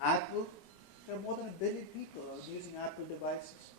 Apple, there are more than 1 billion people who are using Apple devices.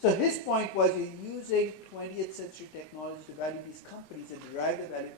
So his point was you're using 20th century technology to value these companies and derive the value.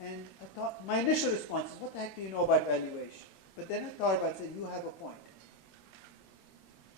And I thought, my initial response is, what the heck do you know about valuation? But then I thought about it and said, you have a point.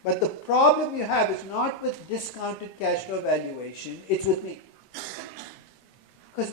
But the problem you have is not with discounted cash flow valuation, it's with me. Because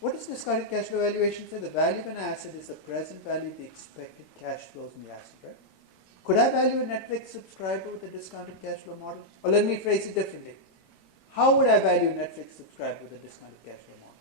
what does discounted cash flow valuation say? The value of an asset is the present value of the expected cash flows in the asset, right? Could I value a Netflix subscriber with a discounted cash flow model? Or let me phrase it differently. How would I value a Netflix subscriber with a discounted cash flow model?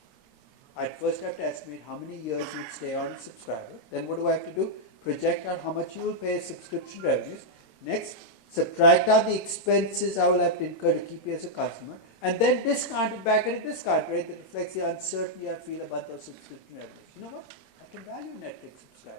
I'd first have to estimate how many years you would stay on as a subscriber. Then what do I have to do? Project out how much you will pay as subscription revenues. Next, subtract out the expenses I will have to incur to keep you as a customer. And then discount it back at a discount rate that reflects the uncertainty I feel about those subscription revenues. You know what? I can value Netflix subscriber.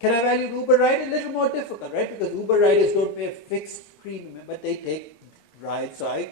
Can I value Uber ride? A little more difficult, right? Because Uber riders don't pay a fixed premium, but they take rides. So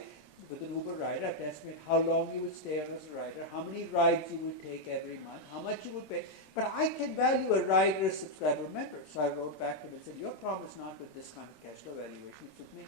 with an Uber ride, I have to estimate how long you would stay on as a rider, how many rides you would take every month, how much you would pay. But I can value a rider as subscriber member. So I wrote back to him and said, your problem is not with this kind of cash flow valuation, it's with me.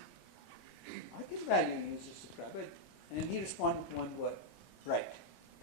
I can value you as a subscriber. And he responded with one word, right.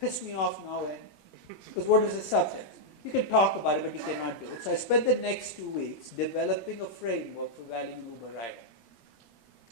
Pissed me off now and Because what is a subtext? You can talk about it, but you cannot do it. So I spent the next 2 weeks developing a framework for valuing Uber riding.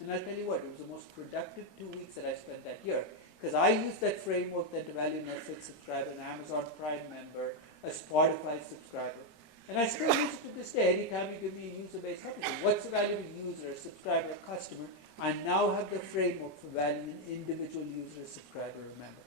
And I'll tell you what, it was the most productive 2 weeks that I spent that year. Because I used that framework then to value Netflix subscriber, an Amazon Prime member, a Spotify subscriber. And I still use it to this day. Anytime you give me a user-based company, what's the value of a user, a subscriber, a customer? I now have the framework for valuing an individual user, a subscriber, a member.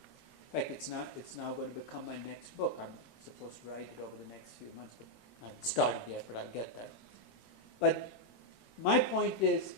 In fact, it's now going to become my next book. I'm supposed to write it over the next few months, but I haven't started yet, but I'll get that. But my point is,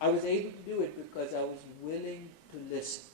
I was able to do it because I was willing to listen.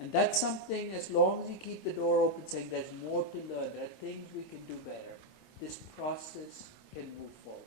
And that's something, as long as you keep the door open saying there's more to learn, there are things we can do better, this process can move forward.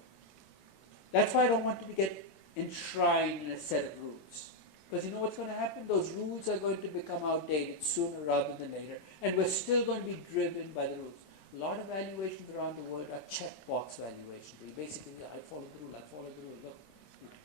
That's why I don't want to get enshrined in a set of rules. Because you know what's going to happen? Those rules are going to become outdated sooner rather than later, and we're still going to be driven by the rules. A lot of valuations around the world are checkbox valuations. You basically, I follow the rule, I follow the rule. Look,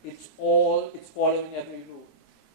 it's following every rule.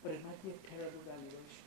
But it might be a terrible valuation.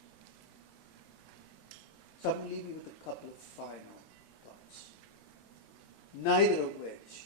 So I'm going to leave you with a couple of final thoughts. Neither of which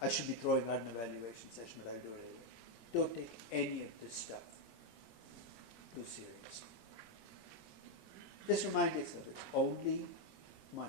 I should be throwing out in a valuation session, but I'll do it anyway. Don't take any of this stuff too seriously. Just remind yourself, it's only money.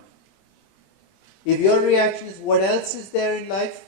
If your reaction is, what else is there in life?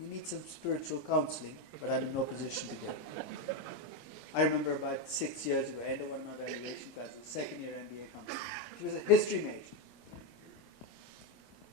You need some spiritual counseling, but I'm in no position to get it. I remember about 6 years ago, end of one of my valuation classes, second year MBA company. She was a history major.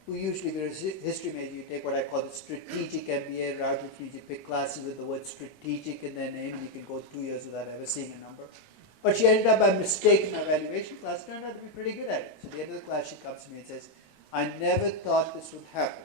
Who usually, if you're a history major, you take what I call the strategic MBA route, which means you pick classes with the word strategic in their name, and you can go 2 years without ever seeing a number. But she ended up by mistake in my valuation class, turned out to be pretty good at it. So at the end of the class, she comes to me and says, I never thought this would happen,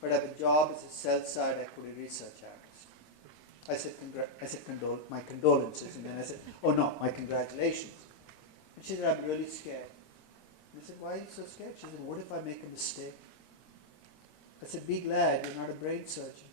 but I have a job as a sell-side equity research analyst. I said, my condolences. And then I said, oh no, my congratulations. And she said, I'm really scared. And I said, why are you so scared? She said, what if I make a mistake? I said, be glad you're not a brain surgeon.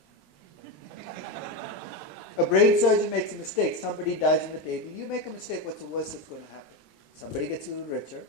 A brain surgeon makes a mistake. Somebody dies on the table. You make a mistake, what's the worst that's going to happen? Somebody gets a little richer.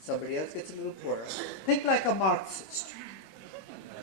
Somebody else gets a little poorer. Think like a Marxist.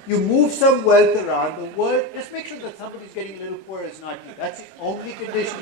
You move some wealth around the world, just make sure that somebody's getting a little poorer is not you. That's the only condition.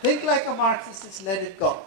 Think like a Marxist, just let it go.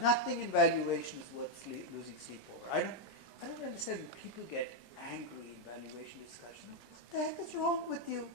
Nothing in valuation is worth losing sleep over. I don't understand when people get angry in valuation discussions. What the heck is wrong with you?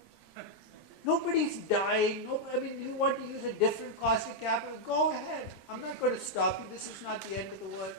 Nobody's dying. You want to use a different cost of capital? Go ahead. I'm not going to stop you. This is not the end of the world.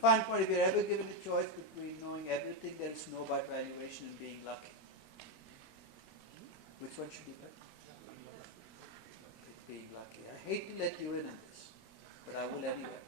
Final point, if you're ever given a choice between knowing everything there is to know about valuation and being lucky, which one should you pick? Being lucky. I hate to let you in on this, but I will anyway.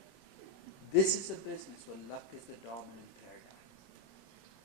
This is a business where luck is the dominant paradigm.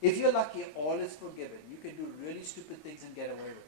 If you're lucky, all is forgiven. You can do really stupid things and get away with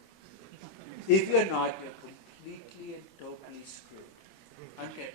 it. If you're not, you're completely and totally screwed. Okay.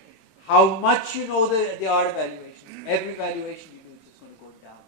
How much you know the art of valuation, every valuation you do is just going to go down.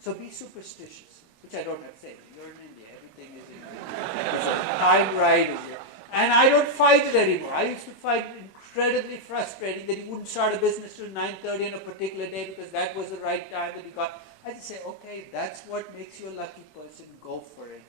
So be superstitious, which I don't have to say. You're in India, everything is time right. And I don't fight it anymore. I used to fight it incredibly frustrating that you wouldn't start a business till 9:30 on a particular day because that was the right time that you got. I just say, okay, that's what makes you a lucky person, go for it.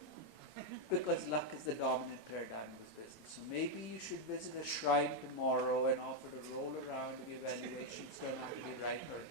Because luck is the dominant paradigm of this business. So maybe you should visit a shrine tomorrow and offer to roll around if your valuations turn out to be right, or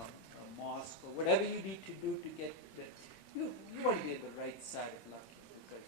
a mosque, or whatever you need to do to get that. You want to be on the right side of lucky, because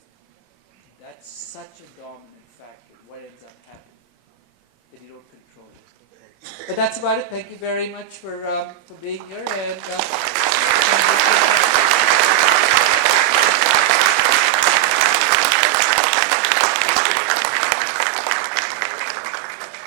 that's such a dominant factor in what ends up happening that you don't control it. But that's about it. Thank you very much for being here. And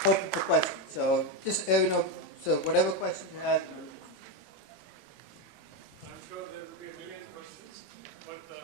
open for questions. So just so whatever question you have. I'm sure there will be a million questions, but I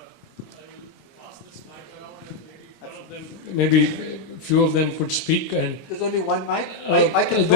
will pass this mic around and maybe one of them, maybe a few of them could speak. And there's only one mic. I can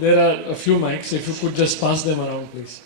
there are a few mics. If you could just pass them around, please.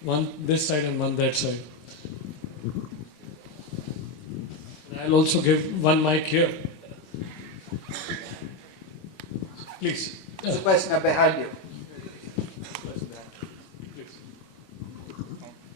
One this side and one that side. I'll also give one mic here. Please. There's a question behind you. Please.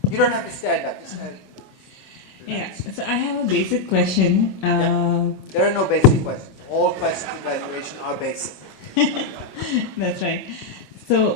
You don't have to stand up. Just stand. Yeah, so I have a basic question. There are no basic questions. All questions in valuation are basic. That's right. So,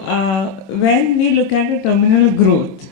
when we look at a terminal growth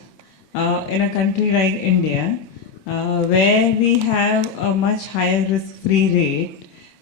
in a country like India, where we have a much higher risk-free rate,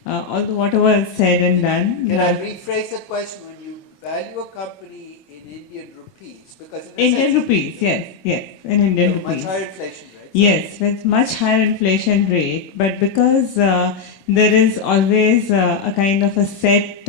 although whatever is said and done, Can I rephrase the question? When you value a company in Indian rupees, because in a Indian sense, rupees, yes, in Indian so much rupees. higher inflation rate. Yes, with much higher inflation rate, but because there is always a kind of a set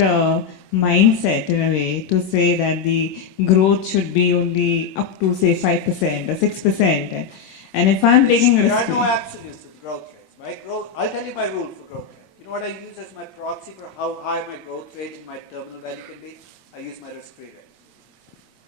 mindset in a way to say that the growth should be only up to say 5% or 6%, and if I'm taking a There risk, are no absolutes with growth rates. I'll tell you my rule for growth rate. You know what I use as my proxy for how high my growth rate in my terminal value can be? I use my risk-free rate.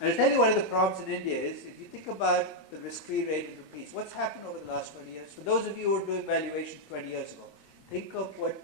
And I'll tell you one of the problems in India is, if you think about the risk-free rate in rupees, what's happened over the last 20 years? For those of you who were doing valuations 20 years ago, think of what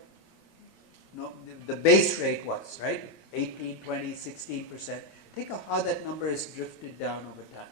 the base rate was, right? 18, 20, 16%. Think of how that number has drifted down over time.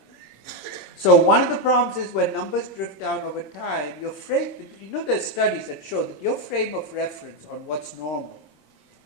So one of the problems is when numbers drift down over time, your frame, you know there's studies that show that your frame of reference on what's normal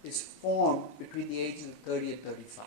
is formed between the ages of 30 and 35.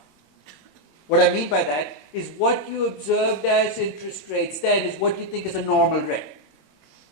What I mean by that is what you observed as interest rates then is what you think is a normal rate.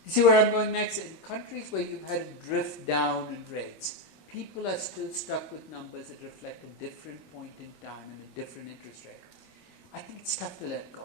You see where I'm going next? In countries where you've had a drift down in rates, people are still stuck with numbers that reflect a different point in time and a different interest rate. I think it's tough to let go.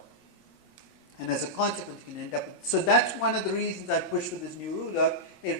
And as a consequence, you can end up with... So that's one of the reasons I push for this new rule of,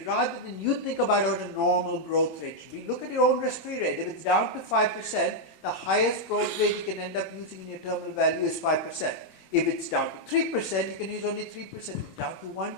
rather than you think about what a normal growth rate should be, look at your own risk-free rate. If it's down to 5%, the highest growth rate you can end up using in your terminal value is 5%. If it's down to 3%, you can use only 3%. If it's down to 1%,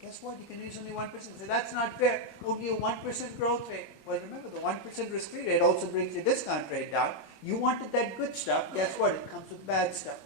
guess what? You can use only 1%. So that's not fair. Only a 1% growth rate. Well, remember, the 1% risk-free rate also brings your discount rate down. You wanted that good stuff. Guess what? It comes with bad stuff.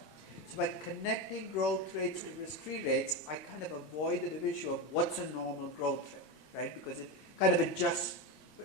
So by connecting growth rates to risk-free rates, I kind of avoided the issue of what's a normal growth rate, right? Because it kind of adjusts,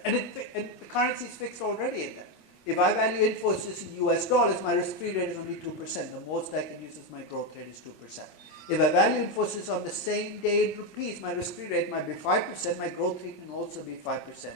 and the currency is fixed already in that. If I value Infosys in US dollars, my risk-free rate is only 2%. The most I can use as my growth rate is 2%. If I value Infosys on the same day in rupees, my risk-free rate might be 5%. My growth rate can also be 5%.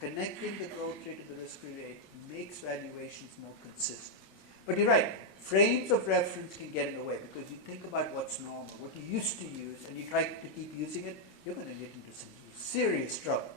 Connecting the growth rate to the risk-free rate makes valuations more consistent. But you're right. Frames of reference can get in the way because you think about what's normal, what you used to use, and you try to keep using it, you're going to get into some serious trouble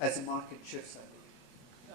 as the market shifts.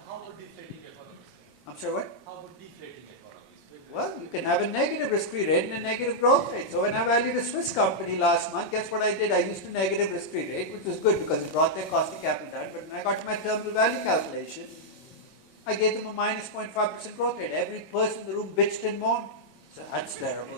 How about deflating economies? I'm sorry, what? How about deflating economies? Well, you can have a negative risk-free rate and a negative growth rate. So when I valued a Swiss company last month, guess what I did? I used a negative risk-free rate, which was good because it brought their cost of capital down. But when I got to my terminal value calculation, I gave them a minus 0.5% growth rate. Every person in the room bitched and moaned. So that's terrible.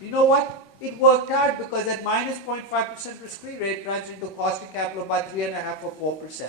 You know what? It worked out because that minus 0.5% risk-free rate runs into a cost of capital of about 3.5 or 4%.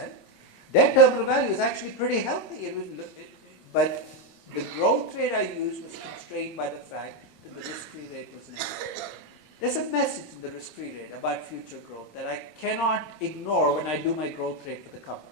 Their terminal value is actually pretty healthy. But the growth rate I used was constrained by the fact that the risk-free rate was negative. There's a message in the risk-free rate about future growth that I cannot ignore when I do my growth rate for the company.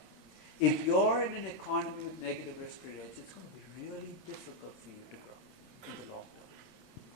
If you're in an economy with negative risk-free rates, it's going to be really difficult for you to grow in the long term.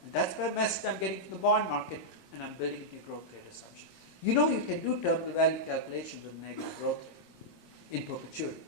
And that's the message I'm getting from the bond market, and I'm building into your growth rate assumption. You know you can do terminal value calculations with negative growth rate in perpetuity.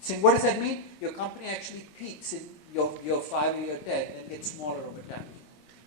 Saying, what does that mean? Your company actually peaks in your 5 or your 10 and gets smaller over time.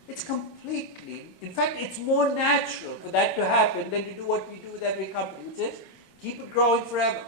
It's completely, in fact, it's more natural for that to happen than to do what we do with every company, which is keep it growing forever.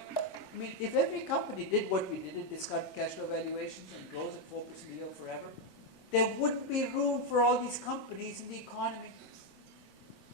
I mean, if every company did what we did in discounted cash flow valuations and grows at 4% a year forever, there wouldn't be room for all these companies in the economy.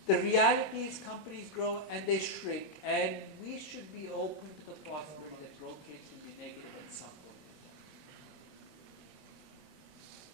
The reality is companies grow and they shrink, and we should be open to the possibility that growth rates will be negative at some point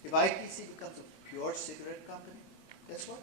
in time. If ITC becomes a pure cigarette company, guess what?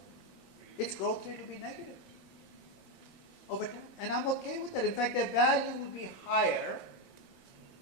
Its growth rate will be negative over time. And I'm okay with that. In fact, their value would be higher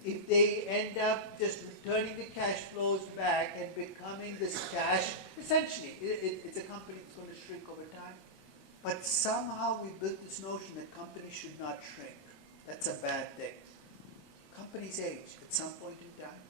if they end up just returning the cash flows back and becoming this cash. Essentially, it's a company that's going to shrink over time. But somehow we built this notion that companies should not shrink. That's a bad thing. Companies age at some point in time.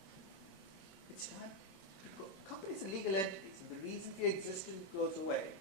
It's time to go. Companies are legal entities, and the reason for your existence goes away.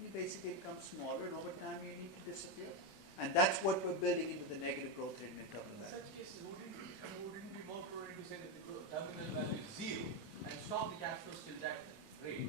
You basically become smaller, and over time you need to disappear. And that's what we're building into the negative growth rate in terms of In that. such cases, wouldn't it be more prudent to say that the terminal value is zero and stop the cash flows till that rate,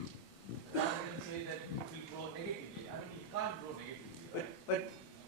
rather than say that it will grow negatively? I mean, it can't grow negatively. Right? But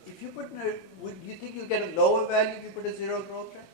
if you put in a, would you think you'll get a lower value if you put a zero growth rate?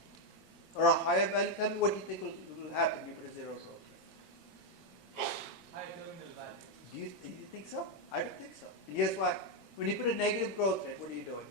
Or a higher value? Tell me what you think will happen if you put a zero growth rate. High terminal value. Do you think so? I don't think so. And here's why. When you put a negative growth rate, what are you doing?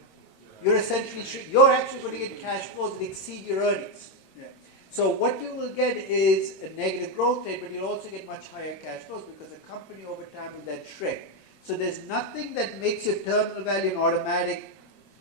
You're essentially, you're actually going to get cash flows that exceed your earnings. Yeah. So what you will get is a negative growth rate, but you'll also get much higher cash flows because the company over time will then shrink. So there's nothing that makes your terminal value an automatic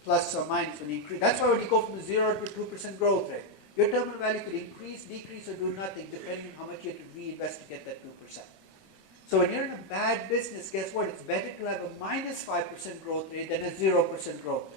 plus or minus when you increase. That's why when you go from the 0 to 2% growth rate, your terminal value could increase, decrease, or do nothing depending on how much you have to reinvest to get that 2%. So when you're in a bad business, guess what? It's better to have a minus 5% growth rate than a 0% growth rate.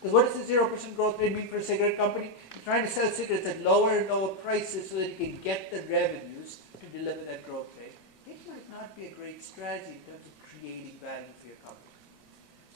Because what does a 0% growth rate mean for a cigarette company? You're trying to sell cigarettes at lower and lower prices so that you can get the revenues to deliver that growth rate. It might not be a great strategy in terms of creating value for your company.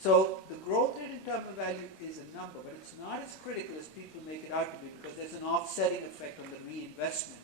So the growth rate in terminal value is a number, but it's not as critical as people make it out to be because there's an offsetting effect on the reinvestment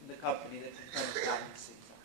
in the company that can kind of balance things out.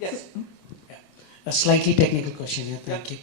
Yes? Yeah. A slightly technical question here, thank you.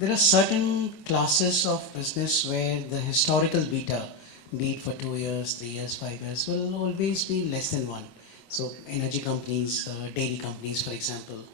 There are certain classes of business where the historical beta, be it for 2 years, 3 years, 5 years, will always be less than 1. So energy companies, dairy companies, for example.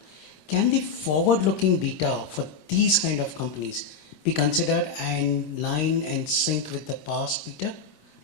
Can the forward-looking beta for these kind of companies be considered in line and sync with the past beta?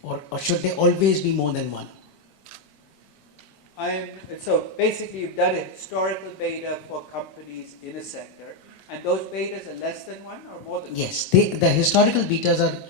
Or should they always be more than 1? So basically you've done a historical beta for companies in a sector, and those betas are less than 1 or more than 1? Yes, the historical betas are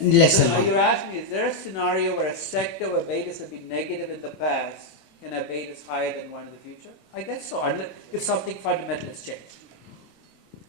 less than 1. You're asking me, is there a scenario where a sector where betas have been negative in the past can have betas higher than 1 in the future? I guess so, unless if something fundamental has changed.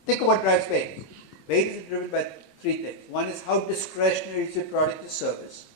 Think of what drives betas. Betas are driven by 3 things. One is how discretionary is your product or service.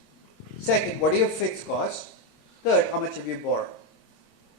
Second, what are your fixed costs? Third, how much have you borrowed?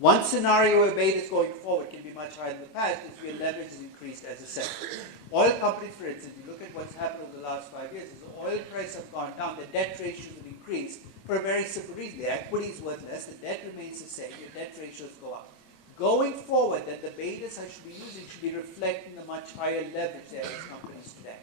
One scenario where betas going forward can be much higher than the past is where leverage has increased as a sector. Oil companies, for instance, if you look at what's happened over the last 5 years, as the oil price have gone down, the debt ratios have increased for a very simple reason. The equity is worth less, the debt remains the same, your debt ratios go up. Going forward, that the betas I should be using should be reflecting the much higher leverage there as companies today.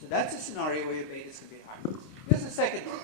So that's a scenario where your betas could be higher. Here's the second one.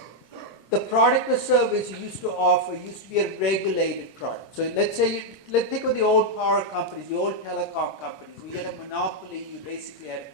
The product or service you used to offer used to be a regulated product. So let's say, let's think of the old power companies, the old telecom companies. We had a monopoly, you basically had,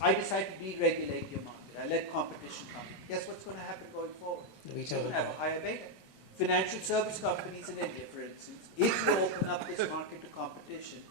I decided to deregulate your market. I let competition come in. Guess what's going to happen going forward? You're going to have a higher beta. Financial service companies in India, for instance, if you open up this market to competition,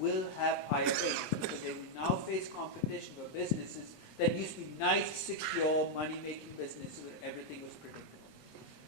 will have higher betas because they will now face competition for businesses that used to be nice, secure, money-making businesses where everything was predictable.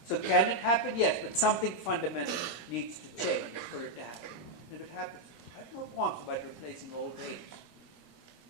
So can it happen? Yes, but something fundamental needs to change for it to happen. And if it happens, I have no qualms about replacing old betas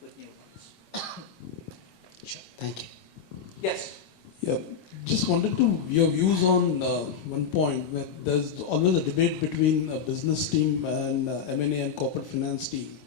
with new ones. Sure, thank you. Yes? Yeah, just wanted to your views on one point. That there's always a debate between a business team and M&A and corporate finance team.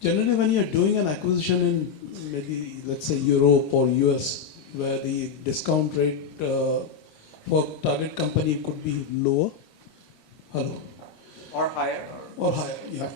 Generally, when you're doing an acquisition in maybe, let's say, Europe or US, where the discount rate for target company could be lower, hello, Or higher? or higher, yeah.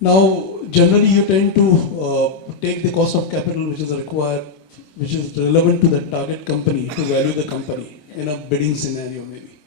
Now, generally, you tend to take the cost of capital which is required, which is relevant to the target company to value the company in a bidding scenario maybe.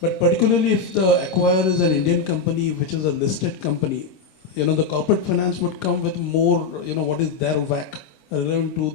But particularly if the acquirer is an Indian company which is a listed company, the corporate finance would come with more, what is their WACC relevant to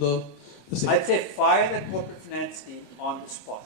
the same. I'd say fire the corporate finance team on the spot.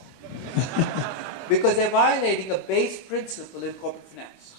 Because they're violating a base principle in corporate finance.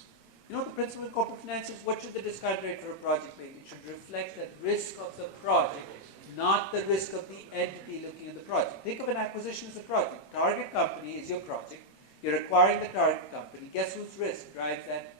You know what the principle in corporate finance is? What should the discount rate for a project be? It should reflect the risk of the project, not the risk of the entity looking at the project. Think of an acquisition as a project. Target company is your project. You're acquiring the target company. Guess whose risk drives that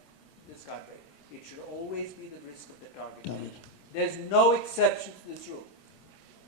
discount rate? It should always be the risk of the target company. There's no exception to this rule.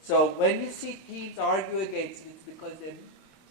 So when you see teams argue against it, it's because they're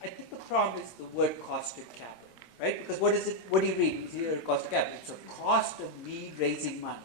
I think the problem is the word cost of capital, right? Because what is it? What do you read? It's either cost of capital. It's a cost of me raising money.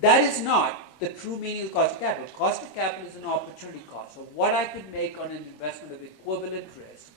That is not the true meaning of cost of capital. Cost of capital is an opportunity cost. So what I could make on an investment of equivalent risk,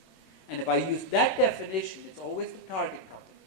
and if I use that definition, it's always the target company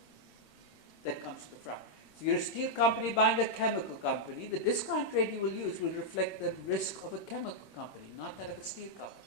that comes to the front. So you're a steel company buying a chemical company, the discount rate you will use will reflect the risk of a chemical company, not that of a steel company.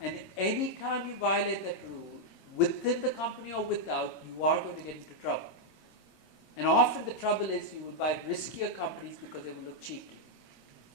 And any time you violate that rule, within the company or without, you are going to get into trouble. And often the trouble is you will buy riskier companies because they will look cheap to you.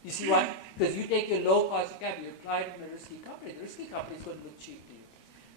You see why? Because you take your low cost of capital, you apply it in a risky company. The risky company is going to look cheap to you.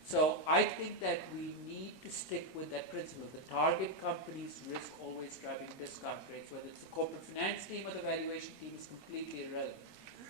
So I think that we need to stick with that principle. The target company's risk always driving discount rates, whether it's the corporate finance team or the valuation team, is completely irrelevant.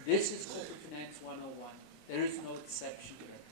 This is corporate finance 101. There is no exception to it.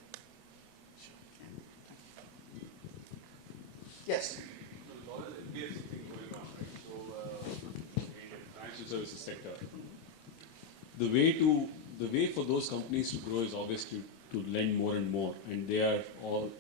Yes? There's always a RBSA thing going on, right? So, in the financial services sector, the way for those companies to grow is always to lend more and more, and they're all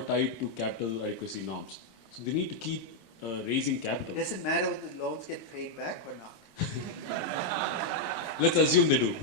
tied to capital adequacy norms. So they need to keep raising capital. Does it matter whether the loans get paid back or not? Let's assume they do.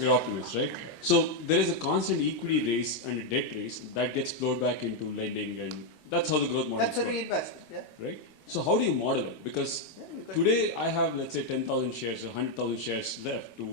We're optimists, right? So there is a constant equity raise and a debt raise that gets flowed back into lending, and that's how the growth model That's a reinvestment, yeah. right? So how do you model it? Because today I have, let's say, 10,000 shares or 100,000 shares left to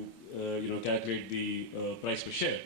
calculate the price per share.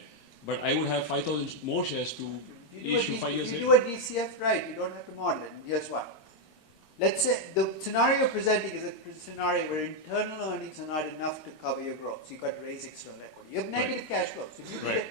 But I would have 5,000 more shares to issue 5 years later. You later. do a DCF right, you don't have to model it. And here's why. Let's say the scenario you're presenting is a scenario where internal earnings are not enough to cover your growth. So you've got to raise external equity. You have negative cash flows. If you get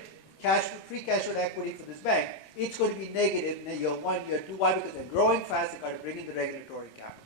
free cash flow equity for this bank, it's going to be negative in year 1, year 2. Why? Because they're growing fast, they've got to bring in the regulatory capital.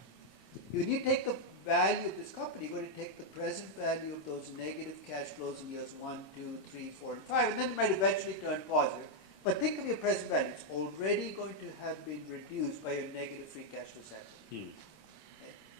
When you take the value of this company, you're going to take the present value of those negative cash flows in years 1, 2, 3, 4, and 5, and then it might eventually turn positive. But think of your present value. It's already going to have been reduced by your negative free cash flow cycle.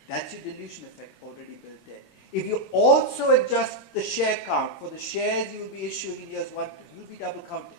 That's your dilution effect already built in. If you also adjust the share count for the shares you will be issuing in years 1, 2, you'll be double counting.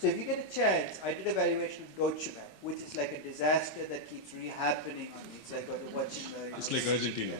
So if you get a chance, I did a valuation of Deutsche Bank, which is like a disaster that keeps re-happening on me. It's like watching the... It's like Argentina.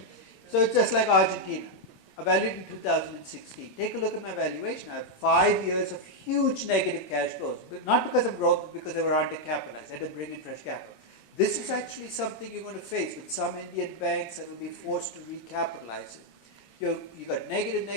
So it's just like Argentina. I valued in 2016. Take a look at my valuation. I have 5 years of huge negative cash flows. But not because of growth, but because they were undercapitalized. I had to bring in fresh capital. This is actually something you're going to face with some Indian banks that will be forced to recapitalize it. You got negative,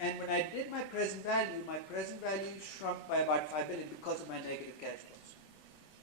and when I did my present value shrunk by about 5 billion because of my negative cash flows.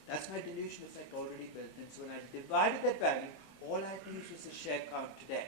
That's my dilution effect already built in. So when I divided that value, all I had to use was the share count today.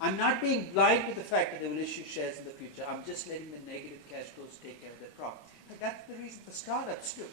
I'm not being blind to the fact that they will issue shares in the future. I'm just letting the negative cash flows take care of that problem. But that's the reason for startups too.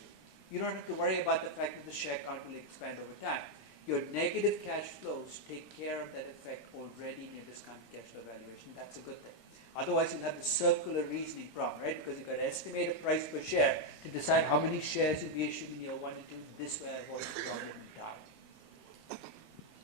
You don't have to worry about the fact that the share count will expand over time. Your negative cash flows take care of that effect already in your discounted cash flow valuation. That's a good thing. Otherwise, you'll have the circular reasoning problem, right? Because you've got to estimate a price per share to decide how many shares you'll be issued in year 1 and 2. This way, I avoid the problem entirely.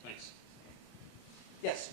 Thanks. Yes?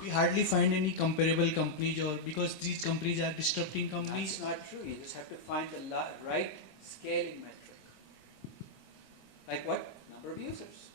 We hardly find any comparable companies, or because these companies are disrupting companies. That's not true. You just have to find the right scaling metric. Like what? Number of users.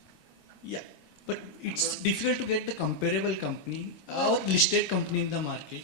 Yeah, but it's difficult to get the comparable company or listed company in the market.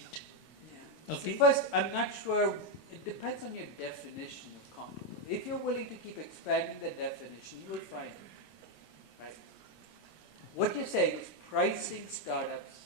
Yeah. Okay. So first, I'm not sure. It depends on your definition of comparable. If you're willing to keep expanding the definition, you will find it. Right? What you're saying is pricing startups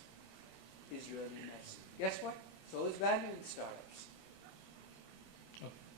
is really messy. Guess what? So is valuing startups.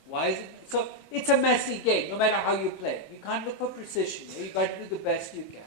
Why is it? So it's a messy game, no matter how you play. You can't look for precision. You've got to do the best you can.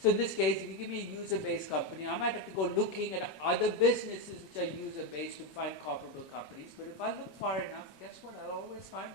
So in this case, if you give me a user-based company, I might have to go looking at other businesses which are user-based to find comparable companies. But if I look far enough, guess what? I'll always find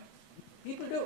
people do.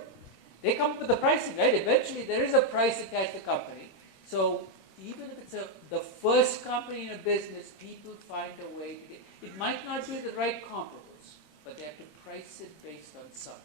They come up with the pricing, right? Eventually, there is a price attached to the company. So even if it's the first company in a business, people find a way to get. It might not be the right comparables, but they have to price it based on something.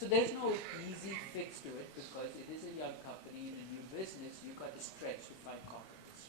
So there's no easy fix to it because it is a young company in a new business. You've got to stretch to find comparables.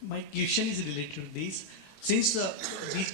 My question is related to this. Since these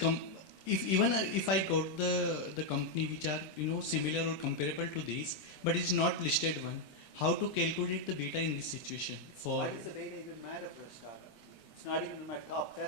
if I got the company which are similar or comparable to these, but it's not listed one, how to calculate the beta in this situation? Why does the beta even matter for a startup? It's not even in my top 10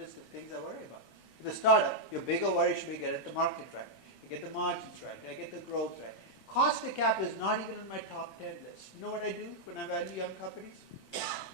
list of things I worry about. For the startup, your bigger worry should be get the market right, you get the margins right, I get the growth right. Cost of capital is not even in my top 10 list. You know what I do when I value young companies?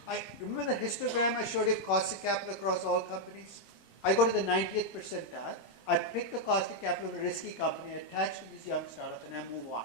I remember the histogram I showed you of cost of capital across all companies? I go to the 90th percentile, I pick the cost of capital of a risky company, I attach to this young startup, and I move on.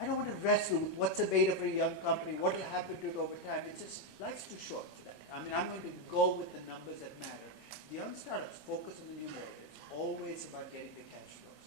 I don't want to wrestle with what's the beta for a young company, what will happen to it over time. It's just, life's too short for that. I mean, I'm going to go with the numbers that matter. The young startups focus on the numerator. It's always about getting the cash flows.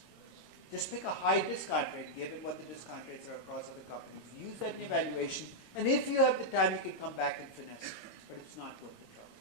Just pick a high discount rate, given what the discount rates are across other companies. Use that in evaluation, and if you have the time, you can come back and finesse it. But it's not worth the trouble.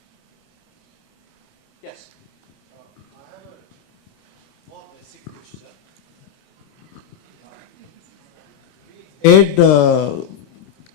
Yes? I have a more basic question. Add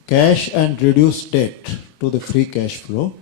cash and reduce debt to the free cash flow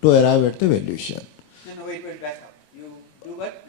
to arrive at the valuation. No, wait, back up. You do what?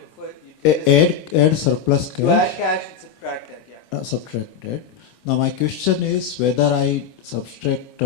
Add surplus cash. You add cash and subtract that, yeah. Subtract debt. Now my question is whether I subtract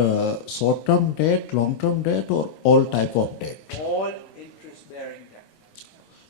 short-term debt, long-term debt, or all type of debt. All interest-bearing debt.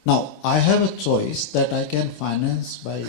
Now I have a choice that I can finance by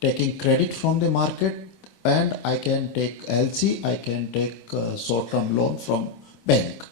taking credit from the market, and I can take LC, I can take short-term loan from bank.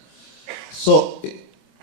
So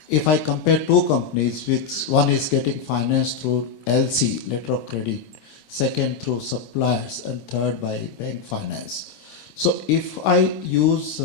if I compare two companies, which one is getting financed through LC, letter of credit, second through suppliers, and third by bank finance. So if I use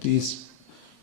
these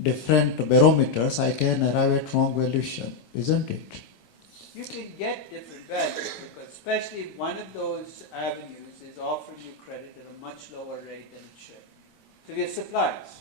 different barometers, I can arrive at wrong valuation, isn't it? You can get different values, because especially if one of those avenues is offering you credit at a much lower rate than it should. So your suppliers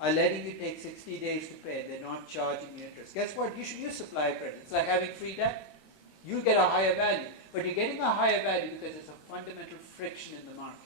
are letting you take 60 days to pay, they're not charging you interest. Guess what? You should use supplier credit. It's like having free debt. You get a higher value, but you're getting a higher value because there's a fundamental friction in the market,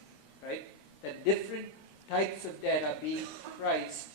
right? That different types of debt are being priced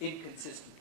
inconsistently.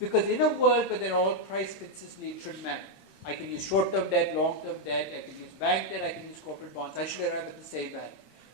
Because in a world where they're all priced consistently, it shouldn't matter. I can use short-term debt, long-term debt, I can use bank debt, I can use corporate bonds. I should arrive at the same value.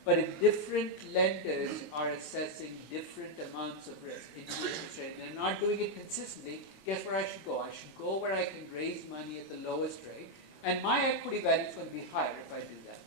But if different lenders are assessing different amounts of risk in interest rate, and they're not doing it consistently, guess where I should go? I should go where I can raise money at the lowest rate, and my equity value is going to be higher if I do that.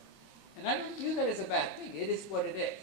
And I don't view that as a bad thing. It is what it is.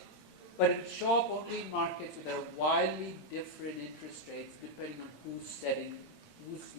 But it will show up only in markets with a wildly different interest rates depending on who's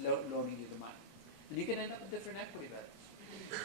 loaning you the money. And you can end up with different equity values.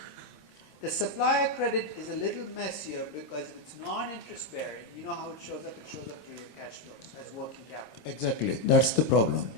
The supplier credit is a little messier because it's non-interest bearing. You know how it shows up? It shows up through your cash flows as working capital. Exactly, that's the problem.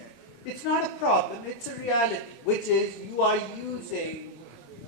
It's not a problem, it's a reality, which is you are using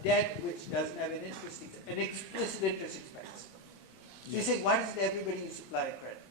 debt which doesn't have an explicit interest expense. So you say, why doesn't everybody use supplier credit?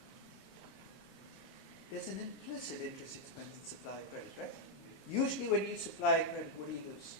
There's an implicit interest expense in supplier credit, right? Usually when you use supplier credit, what do you lose?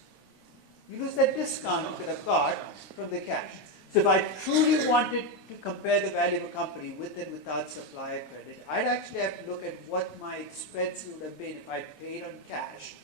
You lose that discount you could have got from the cash. So if I truly wanted to compare the value of a company with and without supplier credit, I'd actually have to look at what my expense would have been if I paid on cash,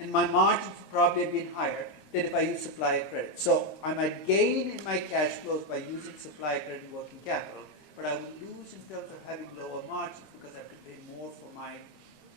and my margins would probably have been higher than if I use supplier credit. So I might gain in my cash flows by using supplier credit and working capital, but I would lose in terms of having lower margins because I have to pay more for my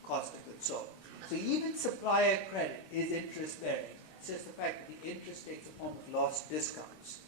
cost of goods sold. So even supplier credit is interest bearing. It's just the fact that the interest takes the form of lost discounts,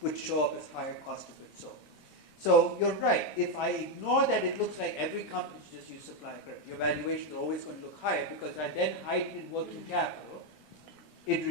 which show up as higher cost of goods sold. So you're right. If I ignore that, it looks like every company should just use supplier credit. Your valuation is always going to look higher because I then hide it in working capital. It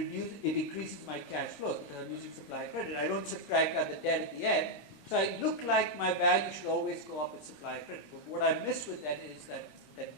increases my cash flow because I'm using supplier credit. I don't subtract out the debt at the end. So I look like my value should always go up with supplier credit. But what I miss with that is that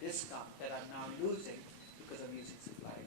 discount that I'm now losing because I'm using supplier credit.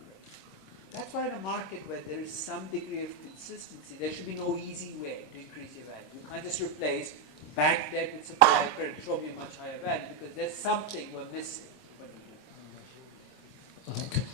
That's why in a market where there is some degree of consistency, there should be no easy way to increase your value. You can't just replace bank debt with supplier credit, show me a much higher value, because there's something we're missing when we do that. Okay.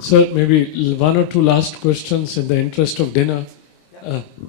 So maybe one or two last questions in the interest of dinner,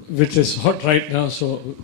which is hot right now. So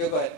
You go ahead.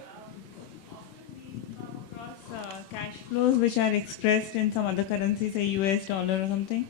Often we come across cash flows which are expressed in some other currency, say US dollar or something,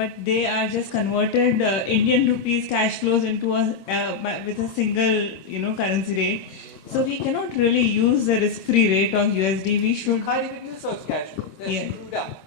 but they are just converted Indian rupees cash flows into with a single currency rate. So we cannot really use the risk-free rate of USD. We should. You can't even use those cash flows. They're Yeah. screwed up,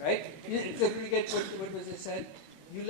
right? So you get what was it said? You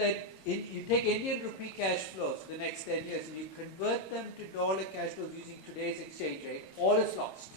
take Indian rupee cash flows for the next 10 years and you convert them to dollar cash flows using today's exchange rate, all is lost.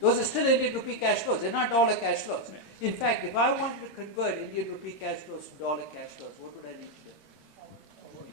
Those are still Indian rupee cash flows. They're not dollar cash flows. In fact, if I wanted to convert Indian rupee cash flows to dollar cash flows, what would I need to do?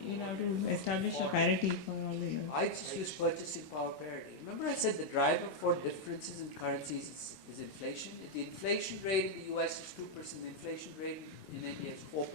You'll have to establish a parity for all the years. I just use purchasing power parity. Remember I said the driver for differences in currencies is inflation? If the inflation rate in the US is 2%, the inflation rate in India is 4%.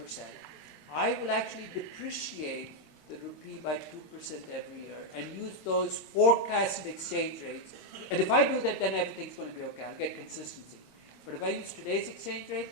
I will actually depreciate the rupee by 2% every year and use those forecasted exchange rates. And if I do that, then everything's going to be okay. I'll get consistency. But if I use today's exchange rate,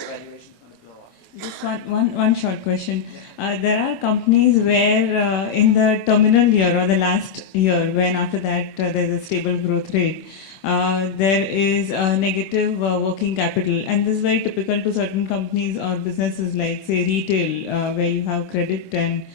the valuation is going to blow up. Just one short question. There are companies where in the terminal year or the last year, when after that there's a stable growth rate, there is a negative working capital. And this is very typical to certain companies or businesses like, say, retail, where you have credit and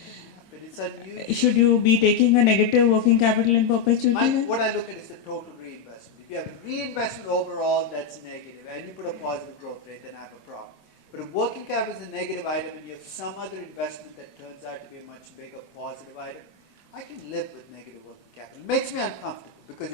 But it's unusual. should you be taking a negative working capital in perpetuity? What I look at is the total reinvestment. If you have a reinvestment overall that's negative and you put a positive growth rate, then I have a problem. But if working capital is a negative item and you have some other investment that turns out to be a much bigger positive item, I can live with negative working capital. It makes me uncomfortable because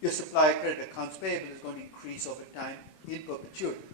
your supply credit accounts payable is going to increase over time in perpetuity.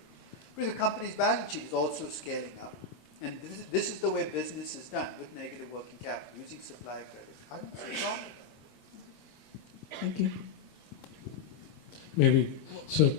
Because the company's balance sheet is also scaling up. And this is the way business is done with negative working capital, using supply credit. I don't see wrong with that. Thank you. Maybe. So,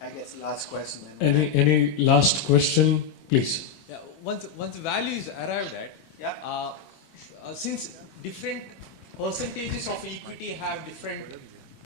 I guess last question then. any last question, please? Yeah, once value is arrived at, Yeah. Since different percentages of equity have different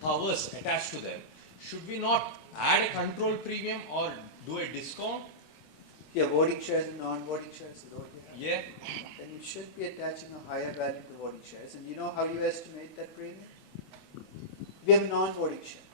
powers attached to them, should we not add a control premium or do a discount? Yeah, voting shares and non-voting shares. Is that what you have? Yeah. Then you should be attaching a higher value to voting shares. And you know how you estimate that premium? If you have a non-voting share,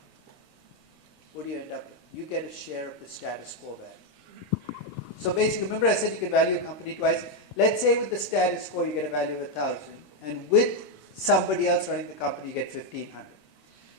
what do you end up with? You get a share of the status quo value. So basically, remember I said you can value a company twice? Let's say with the status quo you get a value of 1,000, and with somebody else running the company you get 1,500.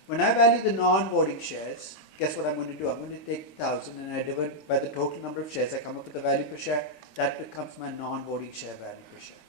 When I value the non-voting shares, guess what I'm going to do? I'm going to take 1,000 and I divide by the total number of shares. I come up with the value per share. That becomes my non-voting share value per share.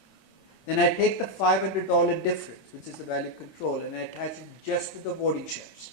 Then I take the $500 difference, which is the value control, and I attach it just to the voting shares.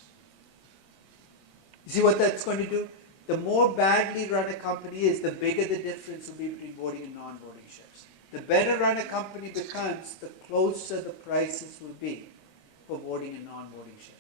You see what that's going to do? The more badly run a company is, the bigger the difference will be between voting and non-voting shares. The better run a company becomes, the closer the prices will be for voting and non-voting shares.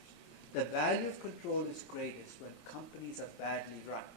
The value of control is greatest when companies are badly run.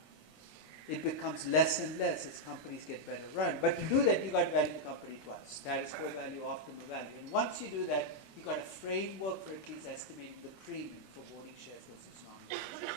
It becomes less and less as companies get better run. But to do that, you've got to value the company twice. Status quo value, optimal value. And once you do that, you've got a framework for at least estimating the premium for voting shares versus non-voting shares.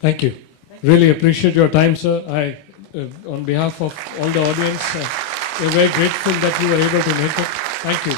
Thank you. Really appreciate your time, sir. On behalf of all the audience, we're very grateful that you were able to make it. Thank you.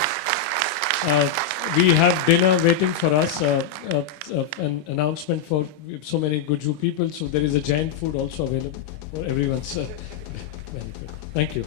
We have dinner waiting for us, an announcement for so many Guju people, so there is a giant food also available for everyone's benefit. Thank you.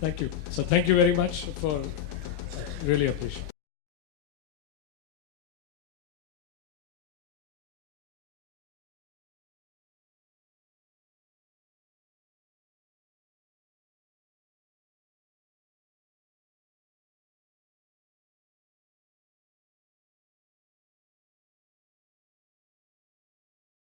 Thank you. So thank you very much for, really appreciate it.